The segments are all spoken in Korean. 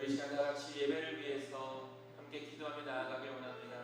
우리 시간 다 같이 예배를 위해서 함께 기도하며 나아가길 원합니다.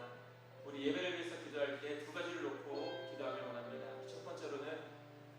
우리 예배를 위해서 기도할 때 두 가지를 놓고 기도하길 원합니다. 첫 번째로는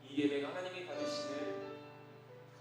이 예배가 하나님이 받으시는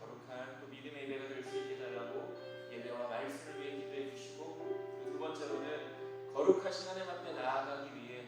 거룩한 또 믿음의 예배가 될 수 있게 해달라고 예배와 말씀을 위해 기도해 주시고, 두 번째로는 거룩하신 하나님 앞에 나아가기 위해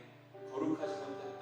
거룩하지 못했던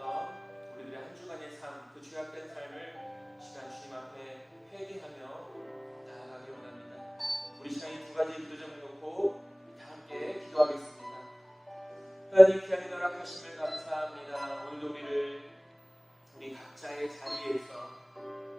우리들의 한 주간의 삶, 그 죄악된 삶을 시간 주님 앞에 회개하며 나아가길 원합니다. 우리 시간 이 두 가지 기도 제목 놓고 다 함께 기도하겠습니다. 하나님 귀한 허락하심을 감사합니다. 오늘도 우리 각자의 자리에서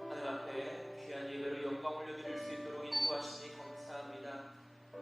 하나님 앞에 귀한 예배로 영광 올려드릴 수 있도록 인도하시니 감사합니다.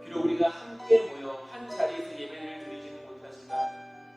비록 우리가 함께 모여 한 자리에서 예배를 드리지는 못하지만,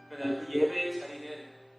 그러나 그 예배의 자리는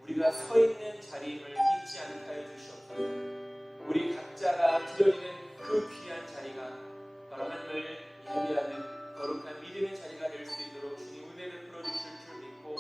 우리가 서 있는 자리임을 잊지 않게 해 주시옵소서. 우리 각자가 드려지는 그 귀한 자리가 바로 하나님을 예배하는 거룩한 믿음의 자리가 될 수 있도록 주님 은혜 베풀어 주실 줄 믿고,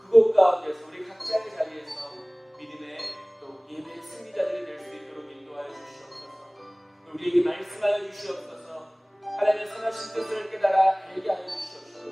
그곳 가운데서 우리 각자의 자리에서 믿음의 또 예배의 승리자들이 될 수 있도록 인도하여 주시옵소서. 우리에게 말씀하여 주시옵소서. 하나님의 선하신 뜻을 깨달아 알게 하여 주시옵소서.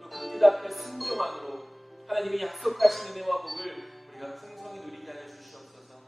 또 그 뜻 앞에 순종함으로 하나님이 약속하신 은혜와 복을 우리가 풍성히 누리게 하여 주시옵소서.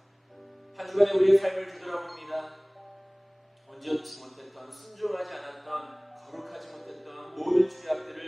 한 주간에 우리의 삶을 되돌아봅니다. 온전치 못했던, 순종하지 않았던, 거룩하지 못했던 모든 죄악들을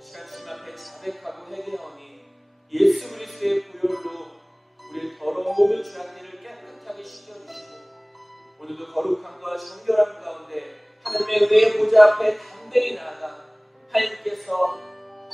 시간 주님 앞에 자백하고 회개하오니 예수 그리스도의 보혈로 우리의 더러운 모든 죄악들을 깨끗하게 씻겨주시고, 오늘도 거룩함과 정결함 가운데 하나님의 은혜의 보좌 앞에 담대히 나아가 하나님께서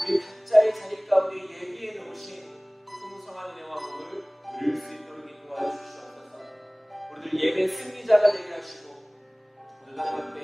우리 각자의 자리 가운데 예비해 놓으신 풍성한 은혜와 복을 누릴 수 있도록 인도하여 주시옵소서. 우리들 예배 승리자가 되게 하시고, 오늘 하나님 앞에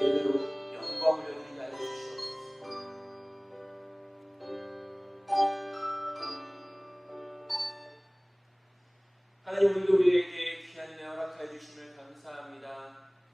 예배로 영광을 올려드리게 하여 주시옵소서. 하나님, 오늘도 우리에게 귀한 은혜 허락하여 주심을 감사합니다.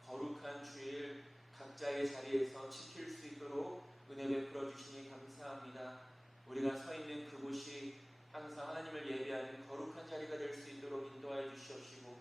거룩한 주일 각자의 자리에서 지킬 수 있도록 은혜 베풀어 주시니 감사합니다. 우리가 서 있는 그곳이 항상 하나님을 예배하는 거룩한 자리가 될 수 있도록 인도하여 주시옵시고,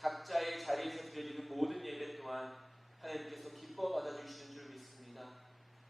각자의 자리에서 드려지는 모든 예배 또한 하나님께서 기뻐 받아주시는 줄 믿습니다.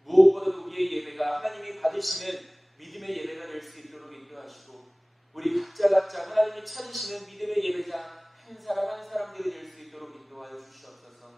무엇보다도 우리의 예배가 하나님이 받으시는 믿음의 예배가 될 수 있도록 인도하시고, 우리 각자 하나님이 찾으시는 믿음의 예배자 한 사람 한 사람들이 될 수 있도록 인도하여 주시옵소서.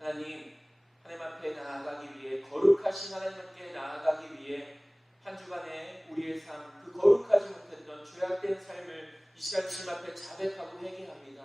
하나님 앞에 나아가기 위해, 거룩하신 하나님 앞에 나아가기 위해 한 주간에 우리의 삶, 그 거룩하지 못했던 죄악된 삶을 이 시간 주님 앞에 자백하고 회개합니다.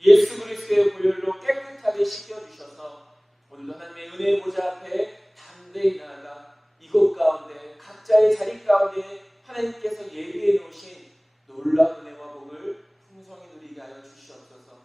예수 그리스도의 보혈로 깨끗하게 씻겨주셔서 오늘도 하나님의 은혜의 보좌 앞에 담대히 나아가 이곳 가운데 각자의 자리 가운데 하나님께서 예비해 놓으신 놀라운 은혜와 복을 풍성히 누리게 하여 주시옵소서.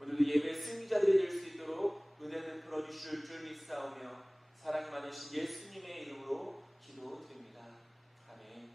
오늘도 예배의 승리자들이 될 수 있도록 은혜를 풀어주실 줄 믿사오며 사랑이 많으신 예수님의 이름으로 기도드립니다. 아멘.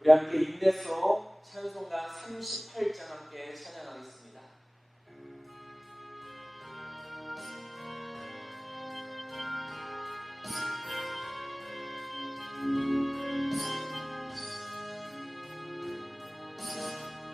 우리 함께 인내송 찬송가 38장 함께 찬양하겠습니다.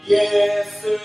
예수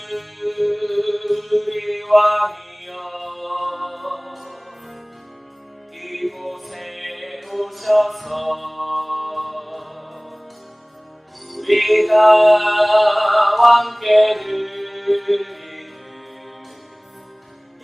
우리 왕이여 이곳에 오셔서 우리가 왕께 드리는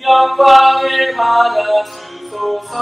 영광을 받아 주소서.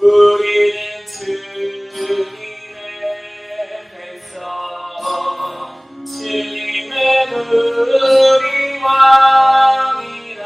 우리는 주님의 우리 왕이라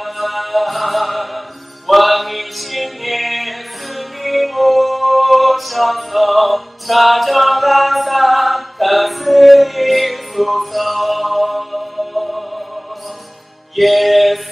왕이신 예수님 오셔서 찾아가사 다스리소서. 예수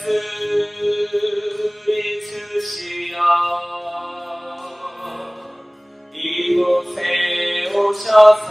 우리 주시여 이곳에 오셔서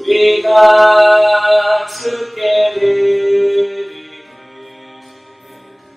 우리가 주께 드리는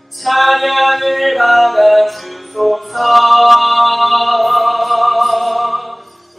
찬양을 받아 주소서.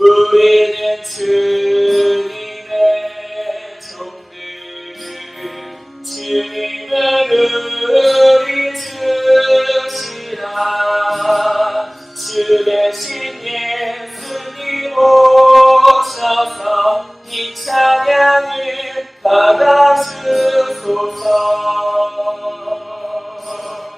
우리는 주님의 종들, 주님의 우리 주시라. 주 대신 예수님 오셔서 이 찬양을 받아주소서.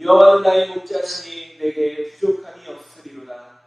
여호와는 나의 목자시니 내게 부족함이 없으리로다.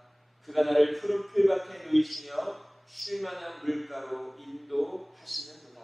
그가 나를 푸른 풀밭에 누이시며 쉴만한 물가로 인도하시는도다.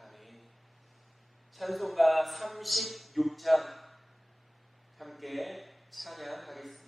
아멘. 찬송가 36장 함께 찬양하겠습니다.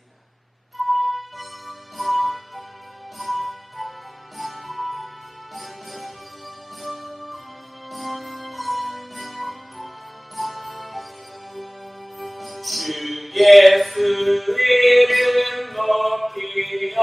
주 예수 이름 높이여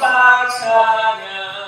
다 찬양하여라.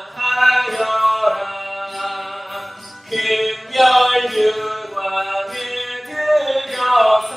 금열 유관을 들여서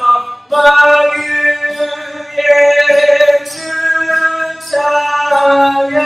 마귀의 주 찬양.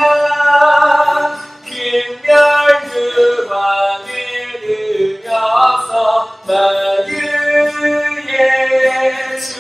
금열 유관을 들여서 마귀의 주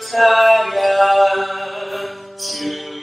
찬양. 주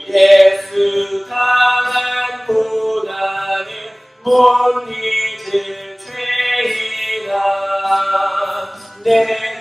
예수 당한 고난을 못 잊을 죄이라. 내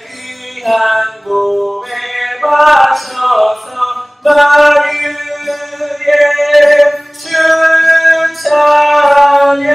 귀한 몸에 마셔서 마귀의 주 찬양.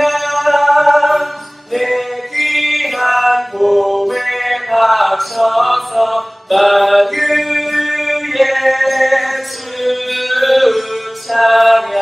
내 귀한 몸에 마셔서 마귀의 주 찬양.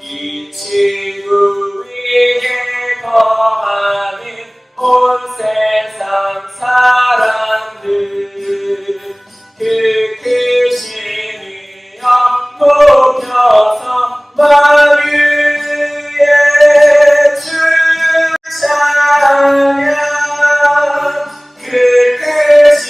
이 지구 위에 거하는 온 세상 사람들 그 크신 이름 높여서 마귀의 주 찬양. 그 크신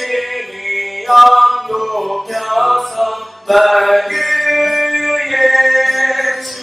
이름 높여서 마귀의 주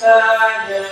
찬양.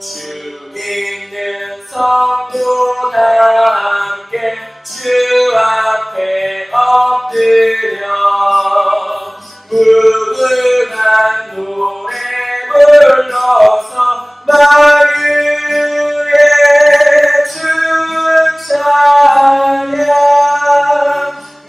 주 믿는 성도 다 함께 주 앞에 엎드려 무궁한 노래 불러서 마귀의 주 찬양.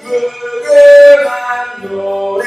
무궁한 노래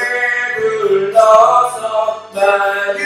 불러서 마귀의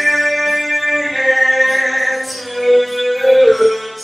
주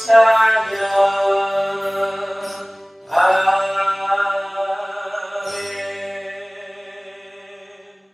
찬양. 아멘.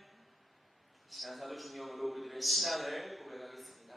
신앙사도 중용으로 우리들의 신앙을 고백하겠습니다.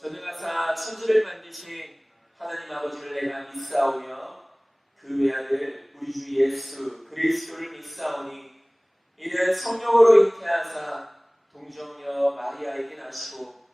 전능하사 천지를 만드신 하나님 아버지를 내가 믿사오며 그 외아들 우리 주 예수 그리스도를 믿사오니 이는 성령으로 잉태하사 동정녀 마리아에게 나시고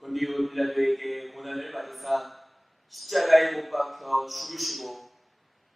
본디오 빌라도에게 고난을 받으사 십자가에 못 박혀 죽으시고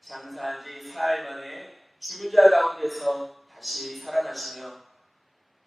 장사한 지 사흘 만에 죽은 자 가운데서 다시 살아나시며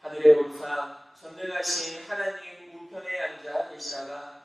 하늘에 오르사 전능하신 하나님 우편에 앉아 계시다가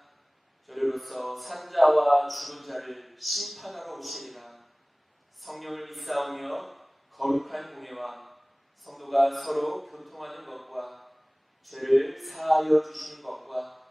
저리로서 산 자와 죽은 자를 심판하러 오시리라. 성령을 믿사오며 거룩한 공예와 성도가 서로 교통하는 것과 죄를 사하여 주시는 것과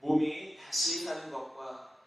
몸이 다시 사는 것과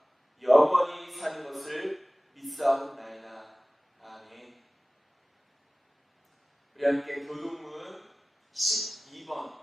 영원히 사는 것을 믿사옵나이다. 아멘. 우리 함께 교동문 12번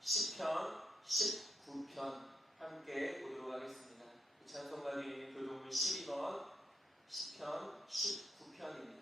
시편 19편 함께 보도록 하겠습니다. 찬송가 뒤에 있는 교동문 12번 시편 19편입니다.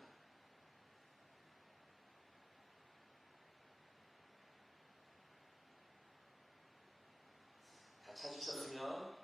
다 찾으셨으면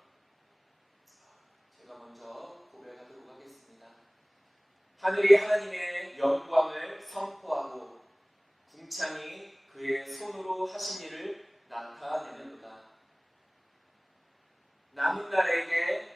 제가 먼저 고백하도록 하겠습니다. 하늘이 하나님의 영광을 선포하고 궁창이 그의 손으로 하신 일을 나타내는도다. 남은 날에게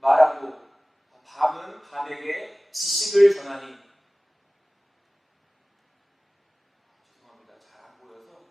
말하고 밤은 밤에게 지식을 전하니. 죄송합니다. 잘 안 보여서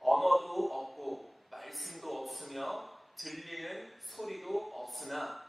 언어도 없고 말씀도 없으며 들리는 소리도 없으나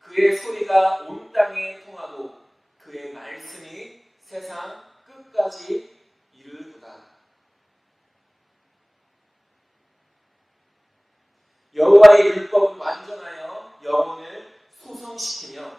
그의 소리가 온 땅에 통하고 그의 말씀이 세상 끝까지 이르도다. 여호와의 율법은 완전하여 영혼을 소성시키며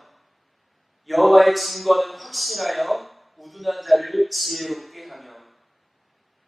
여호와의 증거는 확실하여 우둔한 자를 지혜롭게 하며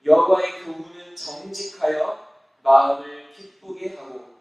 여호와의 교훈은 정직하여 마음을 기쁘게 하고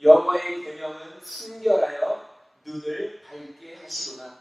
여호와의 계명은 순결하여 눈을 밝게 하시도다.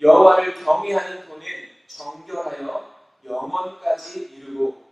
여호와를 경외하는 도는 정결하여 영원까지 이르고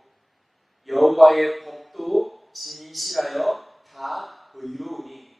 여호와의 법도 진실하여 다 의로우니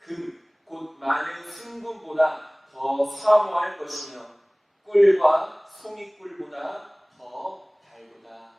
금 곧 많은 순금보다 더 사모할 것이며 꿀과 송이꿀보다 더 달도다.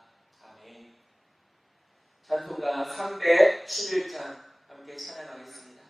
아멘. 찬송가 311장 함께 찬양하겠습니다.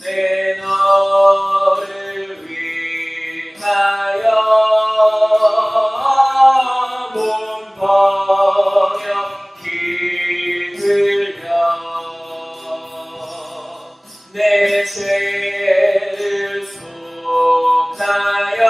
내 너를 위하여 몸 버려 기들려 내 죄를 속하여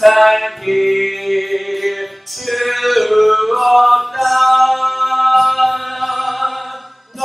살길 주었다. 널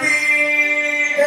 위해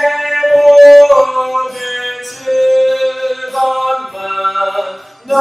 몸을 주건만 너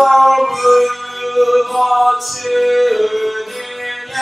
무엇주느냐.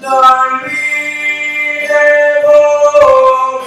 널 위해 몸을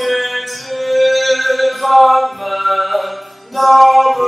주건만 너 무엇주느냐.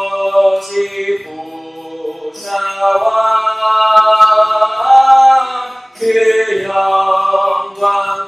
아버지 보좌와 그 영광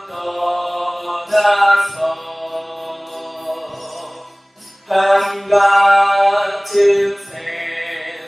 떠나서 한같은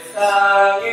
세상에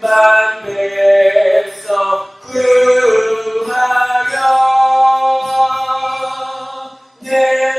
만백성 구하려 내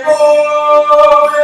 몸을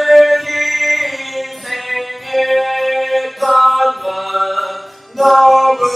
희생했건만 너 무엇하느냐.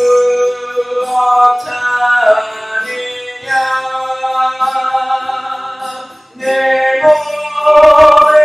내 몸을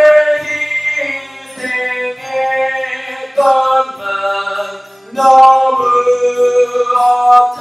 희생했건만 너 무엇하느냐.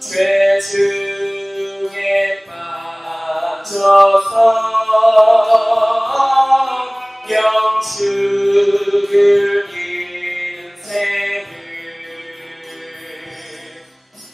죄 중에 빠져서 영축을 인생을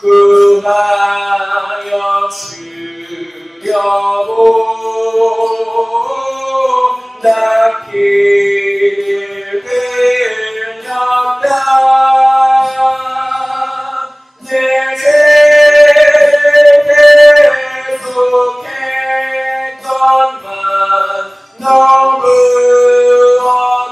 구하여 주려고 나 피를 흘렸다. 내 죄를 계속했건만 너 무엇하느냐.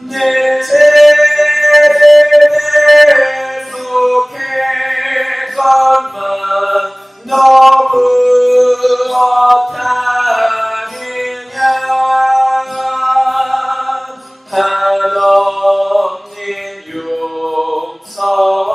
내 죄를 계속했건만 너 무엇하느냐. 한없는 용서와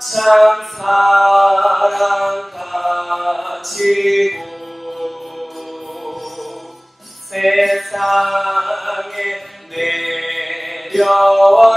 참 사랑 가지고 세상에 내려와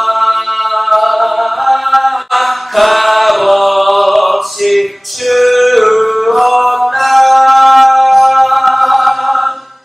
값없이 주었다.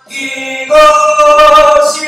이것이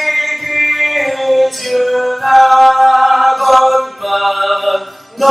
귀중하건만 너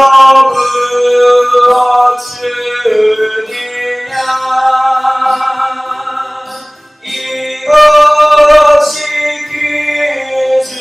무엇주느냐. 이것이 귀중하건만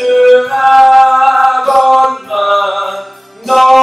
너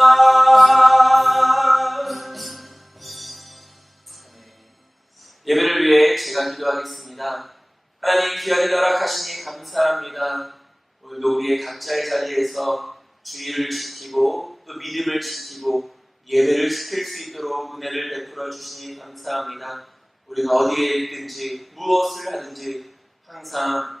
귀하게 허락하시니 감사합니다. 오늘도 우리의 각자의 자리에서 주의를 지키고 또 믿음을 지키고 예배를 지킬 수 있도록 은혜를 베풀어 주시니 감사합니다. 우리가 어디에 있든지 무엇을 하든지 항상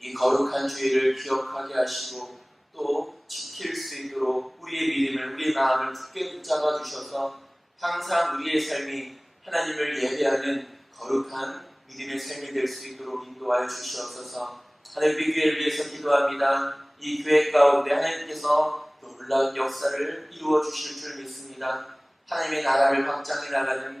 이 거룩한 주의를 기억하게 하시고 또 지킬 수 있도록 우리의 믿음을, 우리의 마음을 굳게 붙잡아 주셔서 항상 우리의 삶이 하나님을 예배하는 거룩한 믿음의 삶이 될 수 있도록 인도하여 주시옵소서. 하늘빛 교회를 위해서 기도합니다. 이 교회 가운데 하나님께서 놀라운 역사를 이루어 주실 줄 믿습니다. 하나님의 나라를 확장해 나가는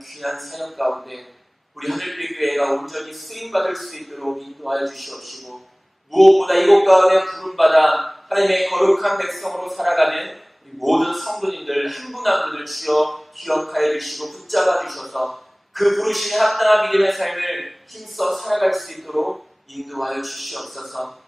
귀한 사역 가운데 우리 하늘빛 교회가 온전히 쓰임받을 수 있도록 인도하여 주시옵시고, 무엇보다 이곳 가운데 부름받아 하나님의 거룩한 백성으로 살아가는 우리 모든 성도님들 한 분 한 분을 주여 기억하여 주시고 붙잡아 주셔서 그 부르심에 합당한 믿음의 삶을 힘써 살아갈 수 있도록 인도하여 주시옵소서.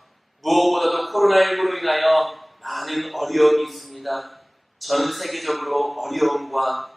무엇보다도 코로나19로 인하여 많은 어려움이 있습니다. 전 세계적으로 어려움과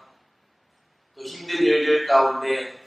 또 힘든 일들 가운데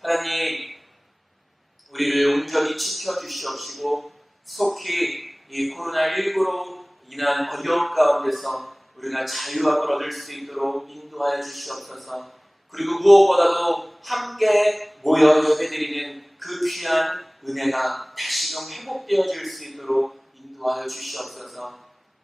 하나님 우리를 온전히 지켜주시옵시고, 속히 이 코로나19로 인한 어려움 가운데서 우리가 자유함을 얻을 수 있도록 인도하여 주시옵소서. 그리고 무엇보다도 함께 모여 예배드리는 그 귀한 은혜가 다시금 회복되어질 수 있도록 인도하여 주시옵소서.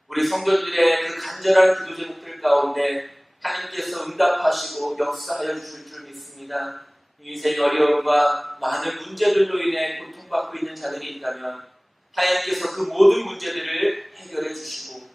우리 성도들의 그 간절한 기도 제목들 가운데 하나님께서 응답하시고 역사하여 주실 줄 믿습니다. 인생의 어려움과 많은 문제들로 인해 고통받고 있는 자들이 있다면 하나님께서 그 모든 문제들을 해결해 주시고,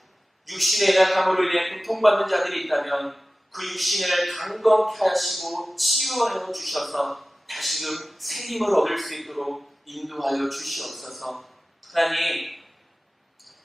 육신의 약함으로 인해 고통받는 자들이 있다면 그 육신을 강건케 하시고 치유하여 주셔서 다시금 새 힘을 얻을 수 있도록 인도하여 주시옵소서. 하나님,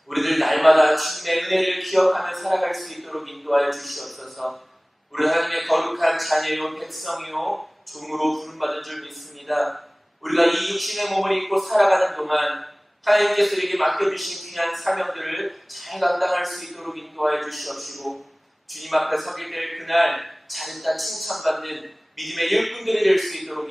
우리들 날마다 주님의 은혜를 기억하며 살아갈 수 있도록 인도하여 주시옵소서. 우리 하나님의 거룩한 자녀요 백성이요 종으로 부름받은 줄 믿습니다. 우리가 이 육신의 몸을 입고 살아가는 동안 하나님께서 우리에게 맡겨주신 귀한 사명들을 잘 감당할 수 있도록 인도하여 주시옵시고, 주님 앞에 서게 될 그날 잘했다 칭찬받는 믿음의 일꾼들이 될 수 있도록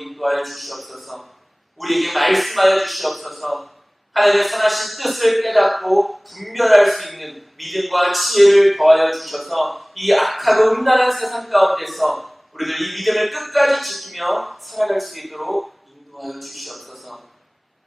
인도하여 주시옵소서. 우리에게 말씀하여 주시옵소서. 하나님의 선하신 뜻을 깨닫고 분별할 수 있는 믿음과 지혜를 더하여 주셔서 이 악하고 음란한 세상 가운데서 우리들 이 믿음을 끝까지 지키며 살아갈 수 있도록 인도하여 주시옵소서.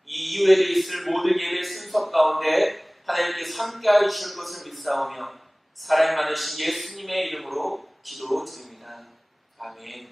이 이후에도 있을 모든 예배 순서 가운데 하나님께서 함께하여 주실 것을 믿사오며 사랑이 많으신 예수님의 이름으로 기도드립니다. 아멘.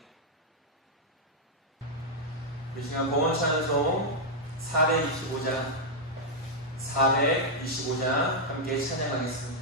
이 시간 봉헌 찬송 425장 함께 찬양하겠습니다.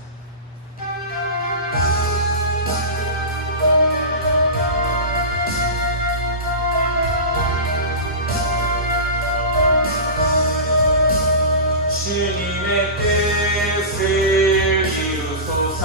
주님의 뜻을 이루소서.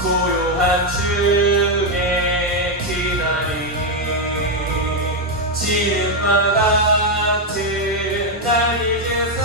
고요한 중에 기다리니 지름과 같은 날 이제서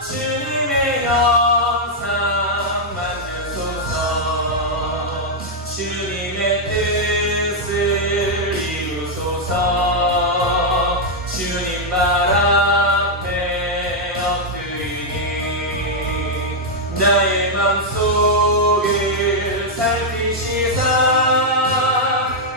주님의 영상 만드소서. 주님의 뜻을 이루소서. 주님 말 나의 맘속을 살피시사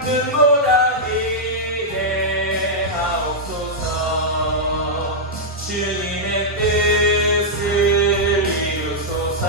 눈보다 기게 하옵소서. 주님의 뜻을 이루소서.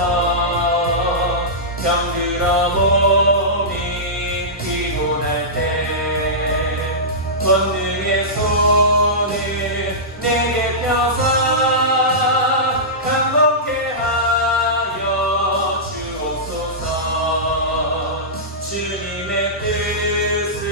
병들어 몸이 피곤할 때 권능의 손을 내게 펴서 주님의 뜻을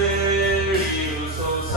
이루소서.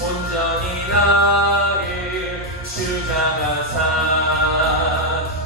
온전히 나를 주장하사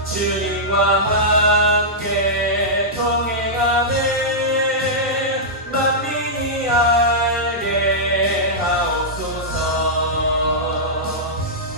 주님과 함께 동행하는 만민이 알게 하옵소서.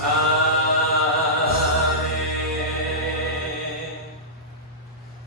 아멘.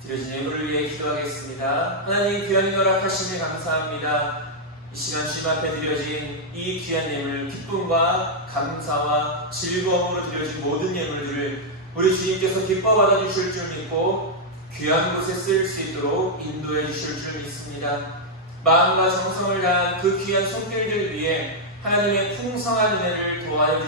드려진 예물을 위해 기도하겠습니다. 하나님 귀한 허락하시니 감사합니다. 이 시간 주님 주님 앞에 드려진 이 귀한 예물, 기쁨과 감사와 즐거움으로 드려진 모든 예물들을 우리 주님께서 기뻐 받아주실 줄 믿고 귀한 곳에 쓸 수 있도록 인도해 주실 줄 믿습니다. 마음과 정성을 다한 그 귀한 손길들 위해 하나님의 풍성한 은혜를 도와해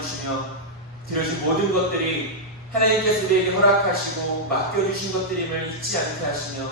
주시며 드려진 모든 것들이 하나님께서 우리에게 허락하시고 맡겨주신 것들임을 잊지 않게 하시며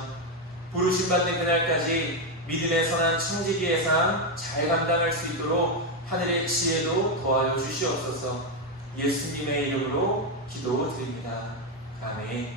부르심 받는 그날까지 믿음의 선한 청지기의 삶 잘 감당할 수 있도록 하늘의 지혜도 도와줘 주시옵소서. 예수님의 이름으로 기도드립니다. 아멘.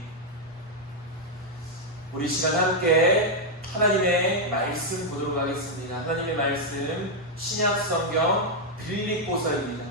우리 시간 함께 하나님의 말씀 보도록 하겠습니다. 하나님의 말씀 신약성경 빌립보서입니다.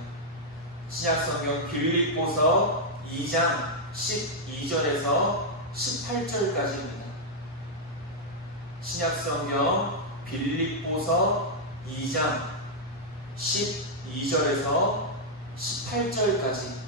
신약성경 빌립보서 2장 12절에서 18절까지입니다. 신약성경 빌립보서 2장 12절에서 18절까지.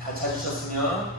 다 찾으셨으면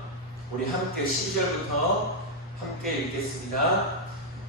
우리 함께 12절부터 함께 읽겠습니다.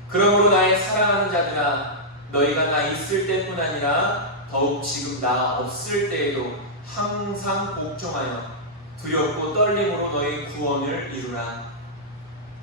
그러므로 나의 사랑하는 자들아, 너희가 나 있을 때뿐 아니라 더욱 지금 나 없을 때에도 항상 복종하여 두렵고 떨림으로 너희 구원을 이루라.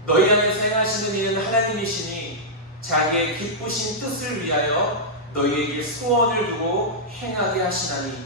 너희 안에서 행하시는 이는 하나님이시니 자기의 기쁘신 뜻을 위하여 너희에게 소원을 두고 행하게 하시나니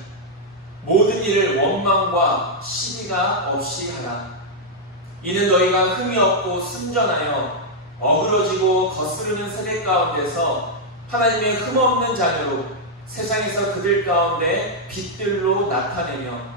모든 일을 원망과 시비가 없이 하라. 이는 너희가 흠이 없고 순전하여 어그러지고 거스르는 세대 가운데서 하나님의 흠없는 자녀로 세상에서 그들 가운데 빛들로 나타내며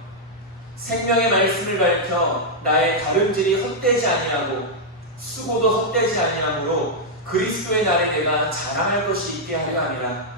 생명의 말씀을 밝혀 나의 다름질이 헛되지 아니하고 수고도 헛되지 아니하므로 그리스도의 날에 내가 자랑할 것이 있게 하려 함이라.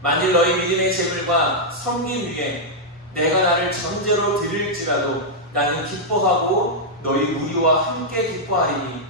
만일 너희 믿음의 재물과 섬김 위에 내가 나를 전제로 드릴지라도 나는 기뻐하고 너희 무리와 함께 기뻐하리니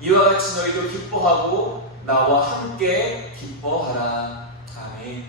이와 같이 너희도 기뻐하고 나와 함께 기뻐하라. 아멘.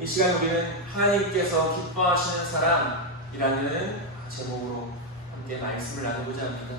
이 시간 우리는 하나님께서 기뻐하시는 사람이라는 제목으로 함께 말씀을 나누고자 합니다.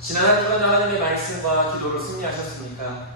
지난 한 주간 하나님의 말씀과 기도로 승리하셨습니까?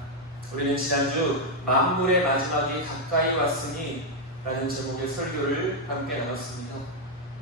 우리는 지난주 만물의 마지막이 가까이 왔으니 라는 제목의 설교를 함께 나눴습니다.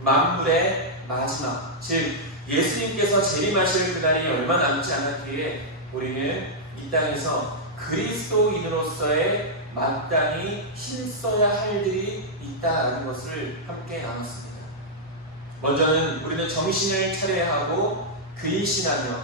만물의 마지막, 즉 예수님께서 재림하실 그날이 얼마 남지 않았기에 우리는 이 땅에서 그리스도인으로서의 마땅히 힘써야 할 일이 있다라는 것을 함께 나눴습니다. 먼저는 우리는 정신을 차려야 하고 근신하며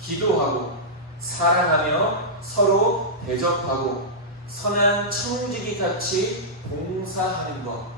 기도하고 사랑하며 서로 대접하고 선한 청지기 같이 봉사하는 것,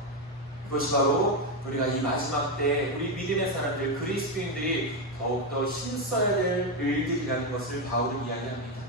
그것이 바로 우리가 이 마지막 때 우리 믿음의 사람들 그리스도인들이 더욱더 힘써야 될 일들이라는 것을 바울은 이야기합니다.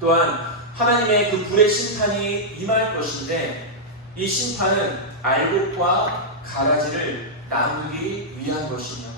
또한 하나님의 그 불의 심판이 임할 것인데 이 심판은 알곡과 가라지를 나누기 위한 것이며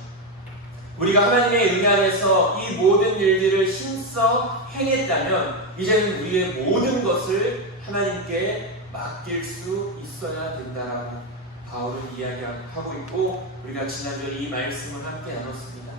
우리가 하나님의 은혜 안에서 이 모든 일들을 힘써 행했다면 이제는 우리의 모든 것을 하나님께 맡길 수 있어야 된다라고 바울은 이야기하고 있고 우리가 지난주에 이 말씀을 함께 나눴습니다.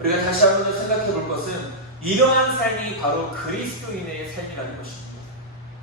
우리가 다시 한 번 더 생각해 볼 것은 이러한 삶이 바로 그리스도인의 삶이라는 것입니다.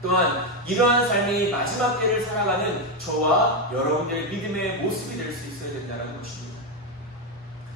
또한 이러한 삶이 마지막 때를 살아가는 저와 여러분들의 믿음의 모습이 될 수 있어야 된다는 것입니다.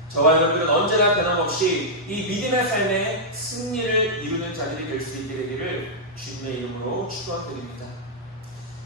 저와 여러분들은 언제나 변함없이 이 믿음의 삶의 승리를 이루는 자들이 될 수 있게 되기를 주님의 이름으로 축원드립니다.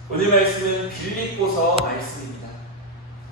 오늘 말씀은 빌립보서 말씀입니다.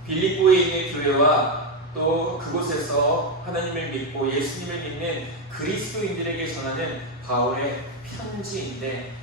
빌립보에 있는 교회와 또 그곳에서 하나님을 믿고 예수님을 믿는 그리스도인들에게 전하는 바울의 편지인데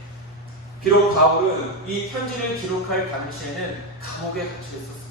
비록 바울은 이 편지를 기록할 당시에는 감옥에 갇혀 있었습니다.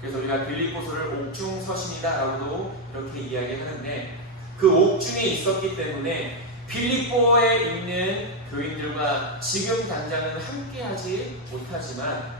그래서 우리가 빌립보서를 옥중서신이다라고도 이렇게 이야기하는데 그 옥중에 있었기 때문에 빌립보에 있는 교인들과 지금 당장은 함께하지 못하지만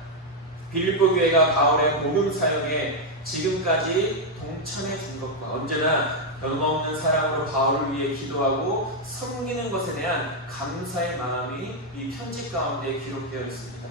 빌립보 교회가 바울의 복음 사역에 지금까지 동참해 준 것과 언제나 변함없는 사랑으로 바울을 위해 기도하고 섬기는 것에 대한 감사의 마음이 이 편지 가운데 기록되어 있습니다.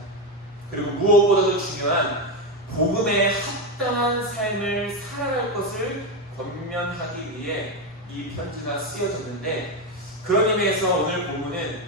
그리고 무엇보다도 중요한 복음에 합당한 삶을 살아갈 것을 권면하기 위해 이 편지가 쓰여졌는데, 그런 의미에서 오늘 본문은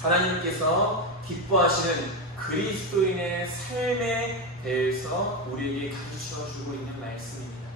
하나님께서 기뻐하시는 그리스도인의 삶에 대해서 우리에게 가르쳐 주고 있는 말씀입니다.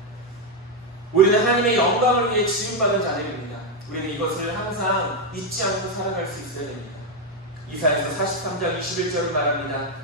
우리는 하나님의 영광을 위해 지음받은 자들입니다. 우리는 이것을 항상 잊지 않고 살아갈 수 있어야 됩니다. 이사야서 43장 21절을 말합니다.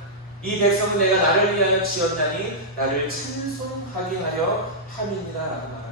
이 백성은 내가 나를 위하여 지었나니 나를 찬송하게 하려 함이니라 라고 말합니다.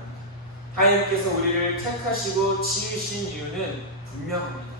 하나님께서 우리를 택하시고 지으신 이유는 분명합니다.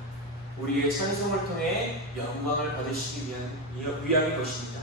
우리의 찬송을 통해 영광을 받으시기 위함인 것입니다.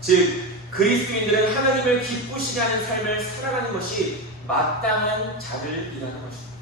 즉 그리스도인들은 하나님을 기쁘시게 하는 삶을 살아가는 것이 마땅한 자들이라는 것입니다.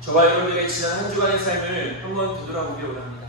저와 여러분에게 지난 한 주간의 삶을 한번 되돌아보기 원합니다.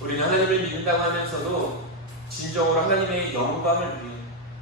우리는 하나님을 믿는다고 하면서도 진정으로 하나님의 영광을 위해,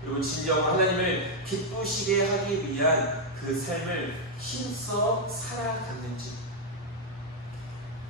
그리고 진정으로 하나님을 기쁘시게 하기 위한 그 삶을 힘써 살아갔는지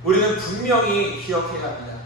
우리는 분명히 기억해야 합니다.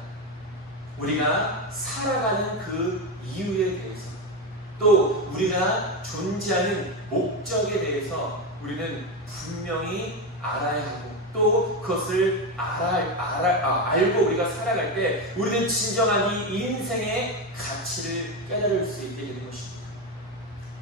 우리가 살아가는 그 이유에 대해서, 또 우리가 존재하는 목적에 대해서 우리는 분명히 알아야 하고, 또 그것을 알고 우리가 살아갈 때 우리는 진정한 이 인생의 가치를 깨달을 수 있게 되는 것입니다.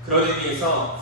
그런 의미에서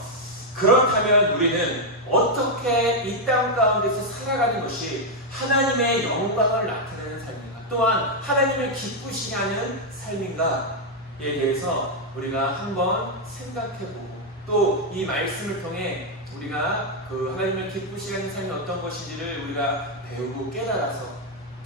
그렇다면 우리는 어떻게 이 땅 가운데서 살아가는 것이 하나님의 영광을 나타내는 삶인가, 또한 하나님을 기쁘시게 하는 삶인가에 대해서 우리가 한번 생각해보고, 또 이 말씀을 통해 우리가 그 하나님을 기쁘시게 하는 삶이 어떤 것인지를 우리가 배우고 깨달아서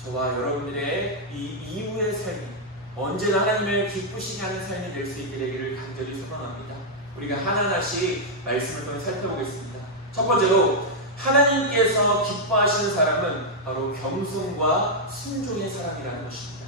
저와 여러분들의 이 이후의 삶이 언제나 하나님을 기쁘시게 하는 삶이 될 수 있게 되기를 간절히 소망합니다. 우리가 하나하나씩 말씀을 통해 살펴보겠습니다. 첫 번째로 하나님께서 기뻐하시는 사람은 바로 겸손과 순종의 사람이라는 것입니다.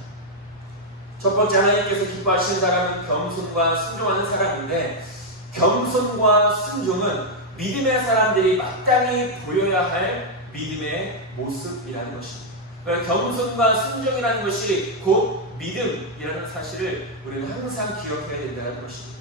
첫 번째, 하나님께서 기뻐하시는 사람은 겸손과 순종하는 사람인데, 겸손과 순종은 믿음의 사람들이 마땅히 보여야 할 믿음의 모습이라는 것입니다. 겸손과 순종이라는 것이 곧 믿음이라는 사실을 우리는 항상 기억해야 된다는 것입니다.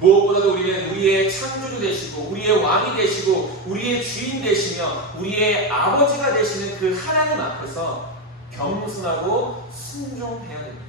무엇보다도 우리는 우리의 창조주 되시고 우리의 왕이 되시고 우리의 주인 되시며 우리의 아버지가 되시는 그 하나님 앞에서 겸손하고 순종해야 됩니다.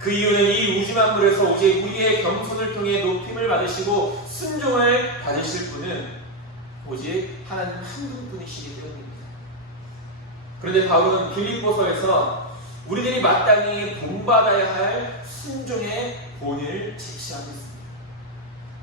그 이유는 이 우주 만물에서 오직 우리의 겸손을 통해 높임을 받으시고 순종을 받으실 분은 오직 하나님 한 분뿐이시기 때문입니다. 그런데 바울은 빌립보서에서 우리들이 마땅히 본받아야 할 순종의 본을 제시하고 있습니다.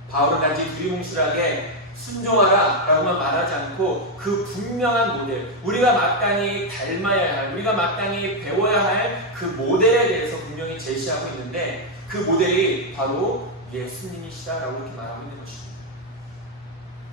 바울은 단지 두리뭉실하게 순종하라 라고만 말하지 않고 그 분명한 모델, 우리가 마땅히 닮아야 할, 우리가 마땅히 배워야 할 그 모델에 대해서 분명히 제시하고 있는데, 그 모델이 바로 예수님이시다라고 이렇게 말하고 있는 것입니다.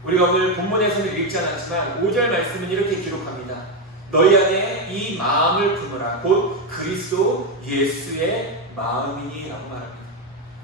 우리가 오늘 본문에서는 읽지 않았지만 5절 말씀은 이렇게 기록합니다. 너희 안에 이 마음을 품으라, 곧 그리스도 예수의 마음이니 라고 말합니다.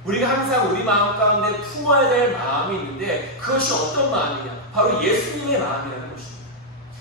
우리가 항상 우리 마음 가운데 품어야 될 마음이 있는데, 그것이 어떤 마음이냐? 바로 예수님의 마음이라는 것입니다.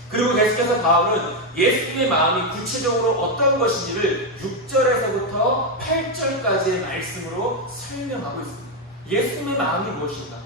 그리고 계속해서 바울은 예수님의 마음이 구체적으로 어떤 것인지를 6절에서부터 8절까지의 말씀으로 설명하고 있습니다. 예수님의 마음이 무엇인가?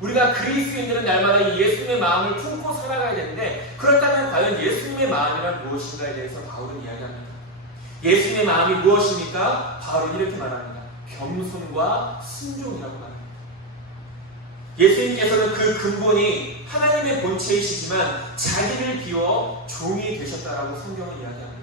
우리가 그리스도인들은 날마다 이 예수님의 마음을 품고 살아가야 되는데, 그렇다면 과연 예수님의 마음이란 무엇인가에 대해서 바울은 이야기합니다. 예수님의 마음이 무엇입니까? 바울은 이렇게 말합니다. 겸손과 순종이라고 말합니다. 예수님께서는 그 근본이 하나님의 본체이시지만 자기를 비워 종이 되셨다라고 성경은 이야기합니다.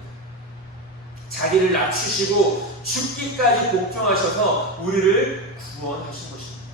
자기를 낮추시고 죽기까지 복종하셔서 우리를 구원하신 것입니다.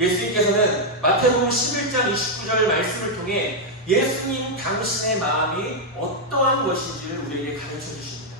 예수님께서는 마태복음 11장 29절 말씀을 통해 예수님 당신의 마음이 어떠한 것인지를 우리에게 가르쳐 주십니다.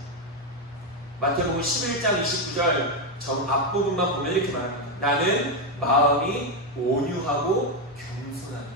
마태복음 11장 29절 정 앞부분만 보면 이렇게 말합니다. 나는 마음이 온유하고 겸손하니.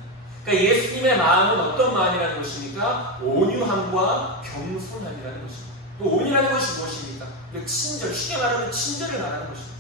그러니까 예수님의 마음은 어떤 마음이라는 것입니까? 온유함과 겸손함이라는 것입니다. 또 온유라는 것이 무엇입니까? 친절, 쉽게 말하면 친절을 말하는 것입니다.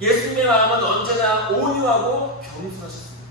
예수님의 마음은 언제나 온유하고 겸손하셨습니다.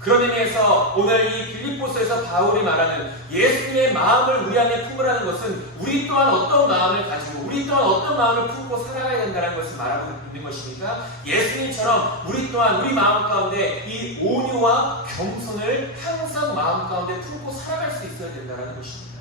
그런 의미에서 오늘 이 빌립보서에서 바울이 말하는 예수님의 마음을 우리 안에 품으라는 것은 우리 또한 어떤 마음을 가지고 우리 또한 어떤 마음을 품고 살아가야 된다는 것을 말하고 있는 것이니까 예수님처럼 우리 또한 우리 마음 가운데 이 온유와 겸손을 항상 마음 가운데 품고 살아갈 수 있어야 된다는 것입니다.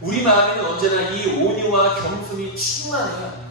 우리 마음에는 언제나 이 온유와 겸손이 충만해야 합니다.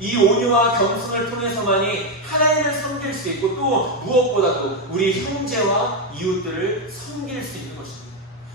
이 온유와 겸손을 통해서만이 하나님을 섬길 수 있고 또 무엇보다도 우리 형제와 이웃들을 섬길 수 있는 것입니다.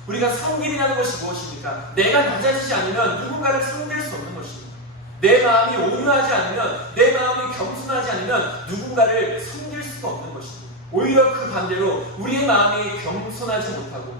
우리가 섬김이라는 것이 무엇입니까? 내가 낮아지지 않으면 누군가를 섬길 수 없는 것입니다. 내 마음이 온유하지 않으면, 내 마음이 겸손하지 않으면 누군가를 섬길 수가 없는 것입니다. 오히려 그 반대로 우리의 마음이 겸손하지 못하고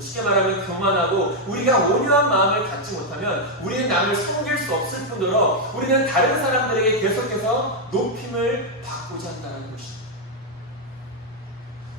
쉽게 말하면 교만하고 우리가 온유한 마음을 갖지 못하면 우리는 남을 섬길 수 없을 뿐더러 우리는 다른 사람들에게 계속해서 높임을 받고자 한다는 것입니다.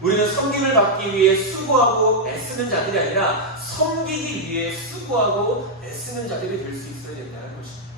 우리는 섬김을 받기 위해 수고하고 애쓰는 자들이 아니라 섬기기 위해 수고하고 애쓰는 자들이 될 수 있어야 된다는 것입니다.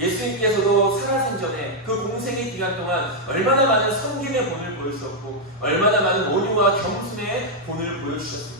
예수님께서도 살아생전에 그 공생의 기간 동안 얼마나 많은 섬김의 본을 보여주셨고 얼마나 많은 온유와 겸손의 본을 보여주셨습니다.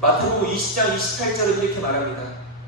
마태복음 20장 28절은 이렇게 말합니다.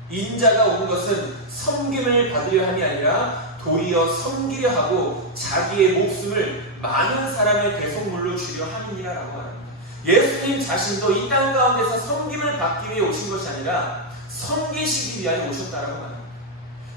인자가 온 것은 섬김을 받으려 함이 아니라 도리어 섬기려 하고 자기의 목숨을 많은 사람의 대속물로 주려 함이니라 라고 말합니다. 예수님 자신도 이 땅 가운데서 섬김을 받기 위해 오신 것이 아니라 섬기시기 위하여 오셨다라고 말합니다.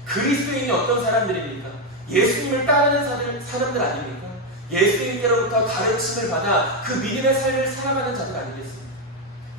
그리스도인이 어떤 사람들입니까? 예수님을 따르는 사람들 아닙니까? 예수님께로부터 가르침을 받아 그 믿음의 삶을 살아가는 자들 아니겠습니까?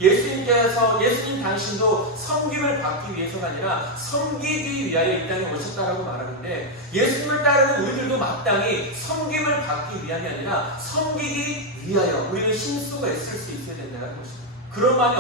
예수님 당신도 섬김을 받기 위해서가 아니라 섬기기 위하여 이 땅에 오셨다라고 말하는데 예수님을 따르는 우리들도 마땅히 섬김을 받기 위함이 아니라 섬기기 위하여 우리는 힘쓰고 애쓸 수 있어야 된다는 것입니다. 그런 마음이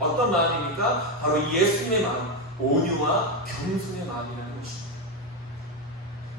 어떤 마음입니까? 바로 예수님의 마음, 온유와 겸손의 마음이라는 것입니다.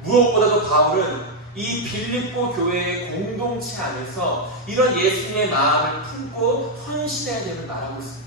무엇보다도 바울은 이 빌립보 교회의 공동체 안에서 이런 예수님의 마음을 품고 헌신해야 됨을 말하고 있습니다.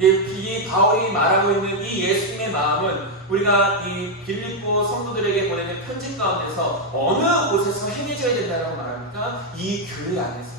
이 바울이 말하고 있는 이 예수님의 마음은 우리가 이 빌립보 성도들에게 보내는 편지 가운데서 어느 곳에서 행해져야 된다고 말합니까? 이 교회 안에서,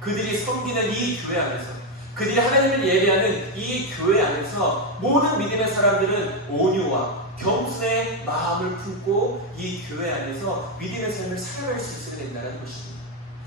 그들이 섬기는 이 교회 안에서, 그들이 하나님을 예배하는 이 교회 안에서 모든 믿음의 사람들은 온유와 겸손의 마음을 품고 이 교회 안에서 믿음의 삶을 살아갈 수 있어야 된다는 것입니다.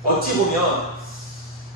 어찌 보면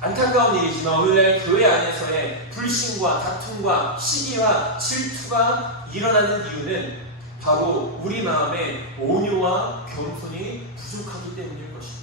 안타까운 일이지만 오늘날 교회 안에서의 불신과 다툼과 시기와 질투가 일어나는 이유는 바로 우리 마음에 온유와 겸손이 부족하기 때문일 것입니다.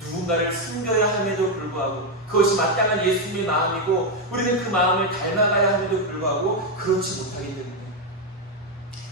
누군가를 섬겨야 함에도 불구하고 그것이 마땅한 예수님의 마음이고 우리는 그 마음을 닮아가야 함에도 불구하고 그렇지 못하기 때문에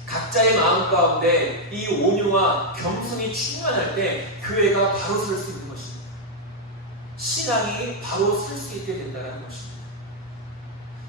각자의 마음 가운데 이 온유와 겸손이 충만할 때 교회가 바로 설 수 있는 것입니다. 신앙이 바로 설 수 있게 된다는 것입니다.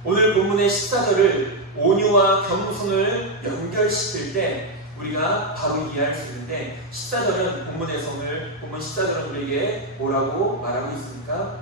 오늘 본문의 14절을 온유와 겸손을 연결시킬 때 우리가 바로 이해할 수 있는데 14절은 본문에서 오늘 본문 14절은 우리에게 뭐라고 말하고 있습니까?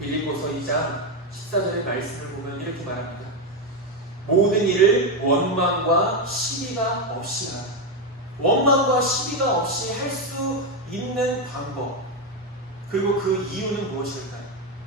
빌립보서 2장 14절의 말씀을 보면 이렇게 말합니다. 모든 일을 원망과 시비가 없이 하라. 원망과 시비가 없이 할 수 있는 방법 그리고 그 이유는 무엇일까요?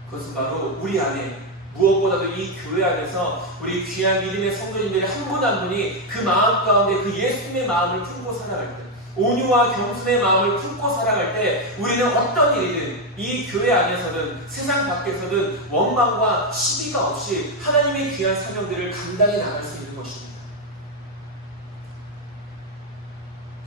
그것은 바로 우리 안에 무엇보다도 이 교회 안에서 우리 귀한 믿음의 성도님들이 한 분 한 분이 그 마음 가운데 그 예수님의 마음을 품고 살아갈 때 온유와 겸손의 마음을 품고 살아갈 때 우리는 어떤 일이든 이 교회 안에서든 세상 밖에서든 원망과 시비가 없이 하나님의 귀한 사명들을 감당해 나갈 수 있는 것입니다.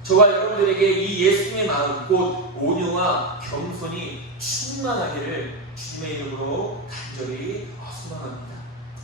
저와 여러분들에게 이 예수님의 마음 곧 온유와 겸손이 충만하기를 주님의 이름으로 간절히 소망합니다.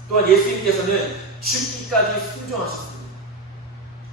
또한 예수님께서는 죽기까지 순종하셨습니다.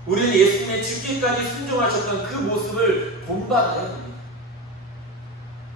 우리는 예수님의 죽기까지 순종하셨던 그 모습을 본받아야 합니다.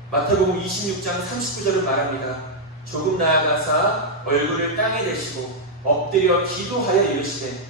마태복음 26장 39절은 말합니다. 조금 나아가사 얼굴을 땅에 대시고 엎드려 기도하여 이르시되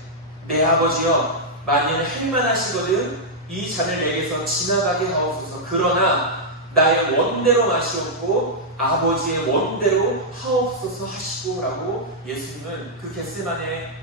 내 아버지여 만일 할만하시거든 이 잔을 내게서 지나가게 하옵소서. 그러나 나의 원대로 마시옵고 아버지의 원대로 하옵소서 하시고 라고 예수님은 그 겟세마네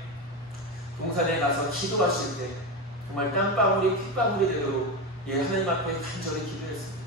동산에 가서 기도하실 때 정말 땀방울이 핏방울이 되도록 하나님 앞에 간절히 기도했습니다.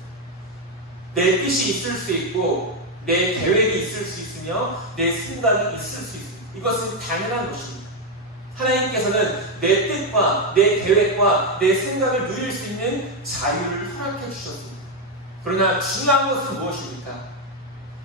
내 뜻이 있을 수 있고 내 계획이 있을 수 있으며 내 생각이 있을 수 있습니다. 이것은 당연한 것입니다. 하나님께서는 내 뜻과 내 계획과 내 생각을 누릴 수 있는 자유를 허락해 주셨습니다. 그러나 중요한 것은 무엇입니까?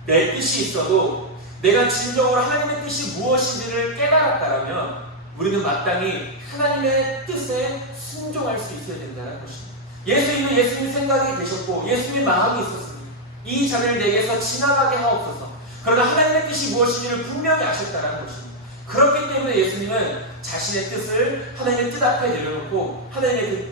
내 뜻이 있어도 내가 진정으로 하나님의 뜻이 무엇인지를 깨달았다면 우리는 마땅히 하나님의 뜻에 순종할 수 있어야 된다는 것입니다. 예수님 생각이 되셨고 예수님의 마음이 있었습니다. 이 자를 내게서 지나가게 하옵소서. 그러나 하나님의 뜻이 무엇인지를 분명히 아셨다는 것입니다. 그렇기 때문에 예수님은 자신의 뜻을 하나님의 뜻 앞에 내려놓고 하나님의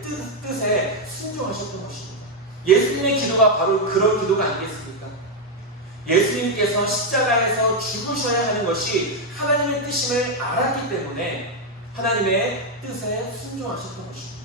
그 뜻에 순종하셨던 것입니다. 예수님의 기도가 바로 그런 기도가 아니겠습니까? 예수님께서 십자가에서 죽으셔야 하는 것이 하나님의 뜻임을 알았기 때문에 하나님의 뜻에 순종하셨던 것입니다.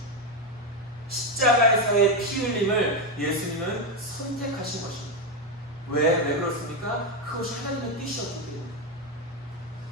십자가에서의 피 흘림을 예수님은 선택하신 것입니다. 왜 그렇습니까? 그것이 하나님의 뜻이었기 때문에.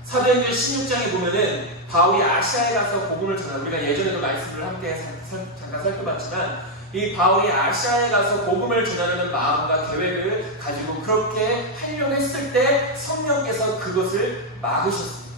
사도행전 16장에 보면은 바울이 아시아에 가서 복음을 전하고, 우리가 예전에도 말씀을 함께 잠깐 살펴봤지만 이 바울이 아시아에 가서 복음을 전하려는 마음과 계획을 가지고 그렇게 하려고 했을 때 성령께서 그것을 막으셨습니다.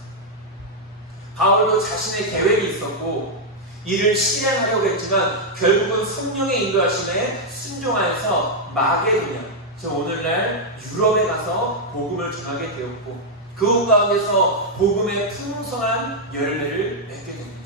바울도 자신의 계획이 있었고 이를 실행하려고 했지만 결국은 성령의 인도하심에 순종하여서 마게도냐, 저 오늘날 유럽에 가서 복음을 전하게 되었고 그 가운데서 복음의 풍성한 열매를 맺게 됩니다.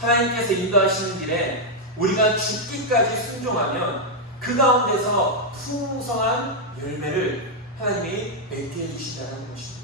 하나님께서 인도하시는 길에 우리가 죽기까지 순종하면 그 가운데서 풍성한 열매를 하나님이 맺게 해주신다는 것입니다.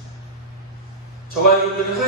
저와 여러분들은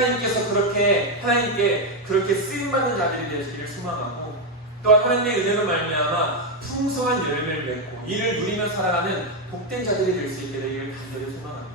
하나님께 그렇게 쓰임받는 자들이 되시기를 소망하고 또한 하나님의 은혜로 말미암아 풍성한 열매를 맺고 이를 누리며 살아가는 복된 자들이 될 수 있게 되기를 간절히 소망합니다.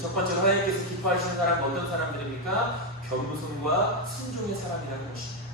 첫 번째로 하나님께서 기뻐하시는 사람은 어떤 사람들입니까? 겸손과 순종의 사람이라는 것입니다.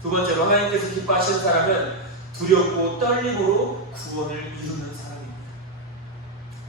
두 번째로 하나님께서 기뻐하시는 사람은 두렵고 떨림으로 구원을 이루는 사람입니다.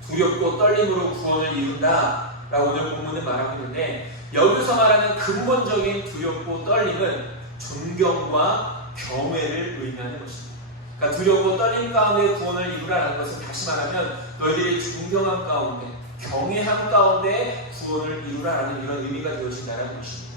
두렵고 떨림으로 구원을 이룬다 라고 오늘 본문은 말하고 있는데, 여기서 말하는 근본적인 두렵고 떨림은 존경과 경외를 의미하는 것입니다. 그러니까 두렵고 떨림 가운데 구원을 이루라는 것은 다시 말하면 너희들이 존경함 가운데 경외함 가운데 구원을 이루라라는 이런 의미가 되어진다는 것입니다.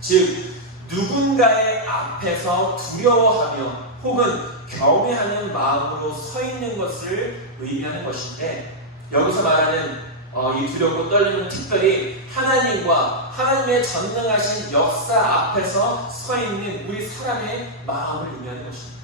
즉 누군가의 앞에서 두려워하며 혹은 경외하는 마음으로 서 있는 것을 의미하는 것인데, 여기서 말하는 이 두렵고 떨림은 특별히 하나님과 하나님의 전능하신 역사 앞에서 서 있는 우리 사람의 마음을 의미하는 것입니다.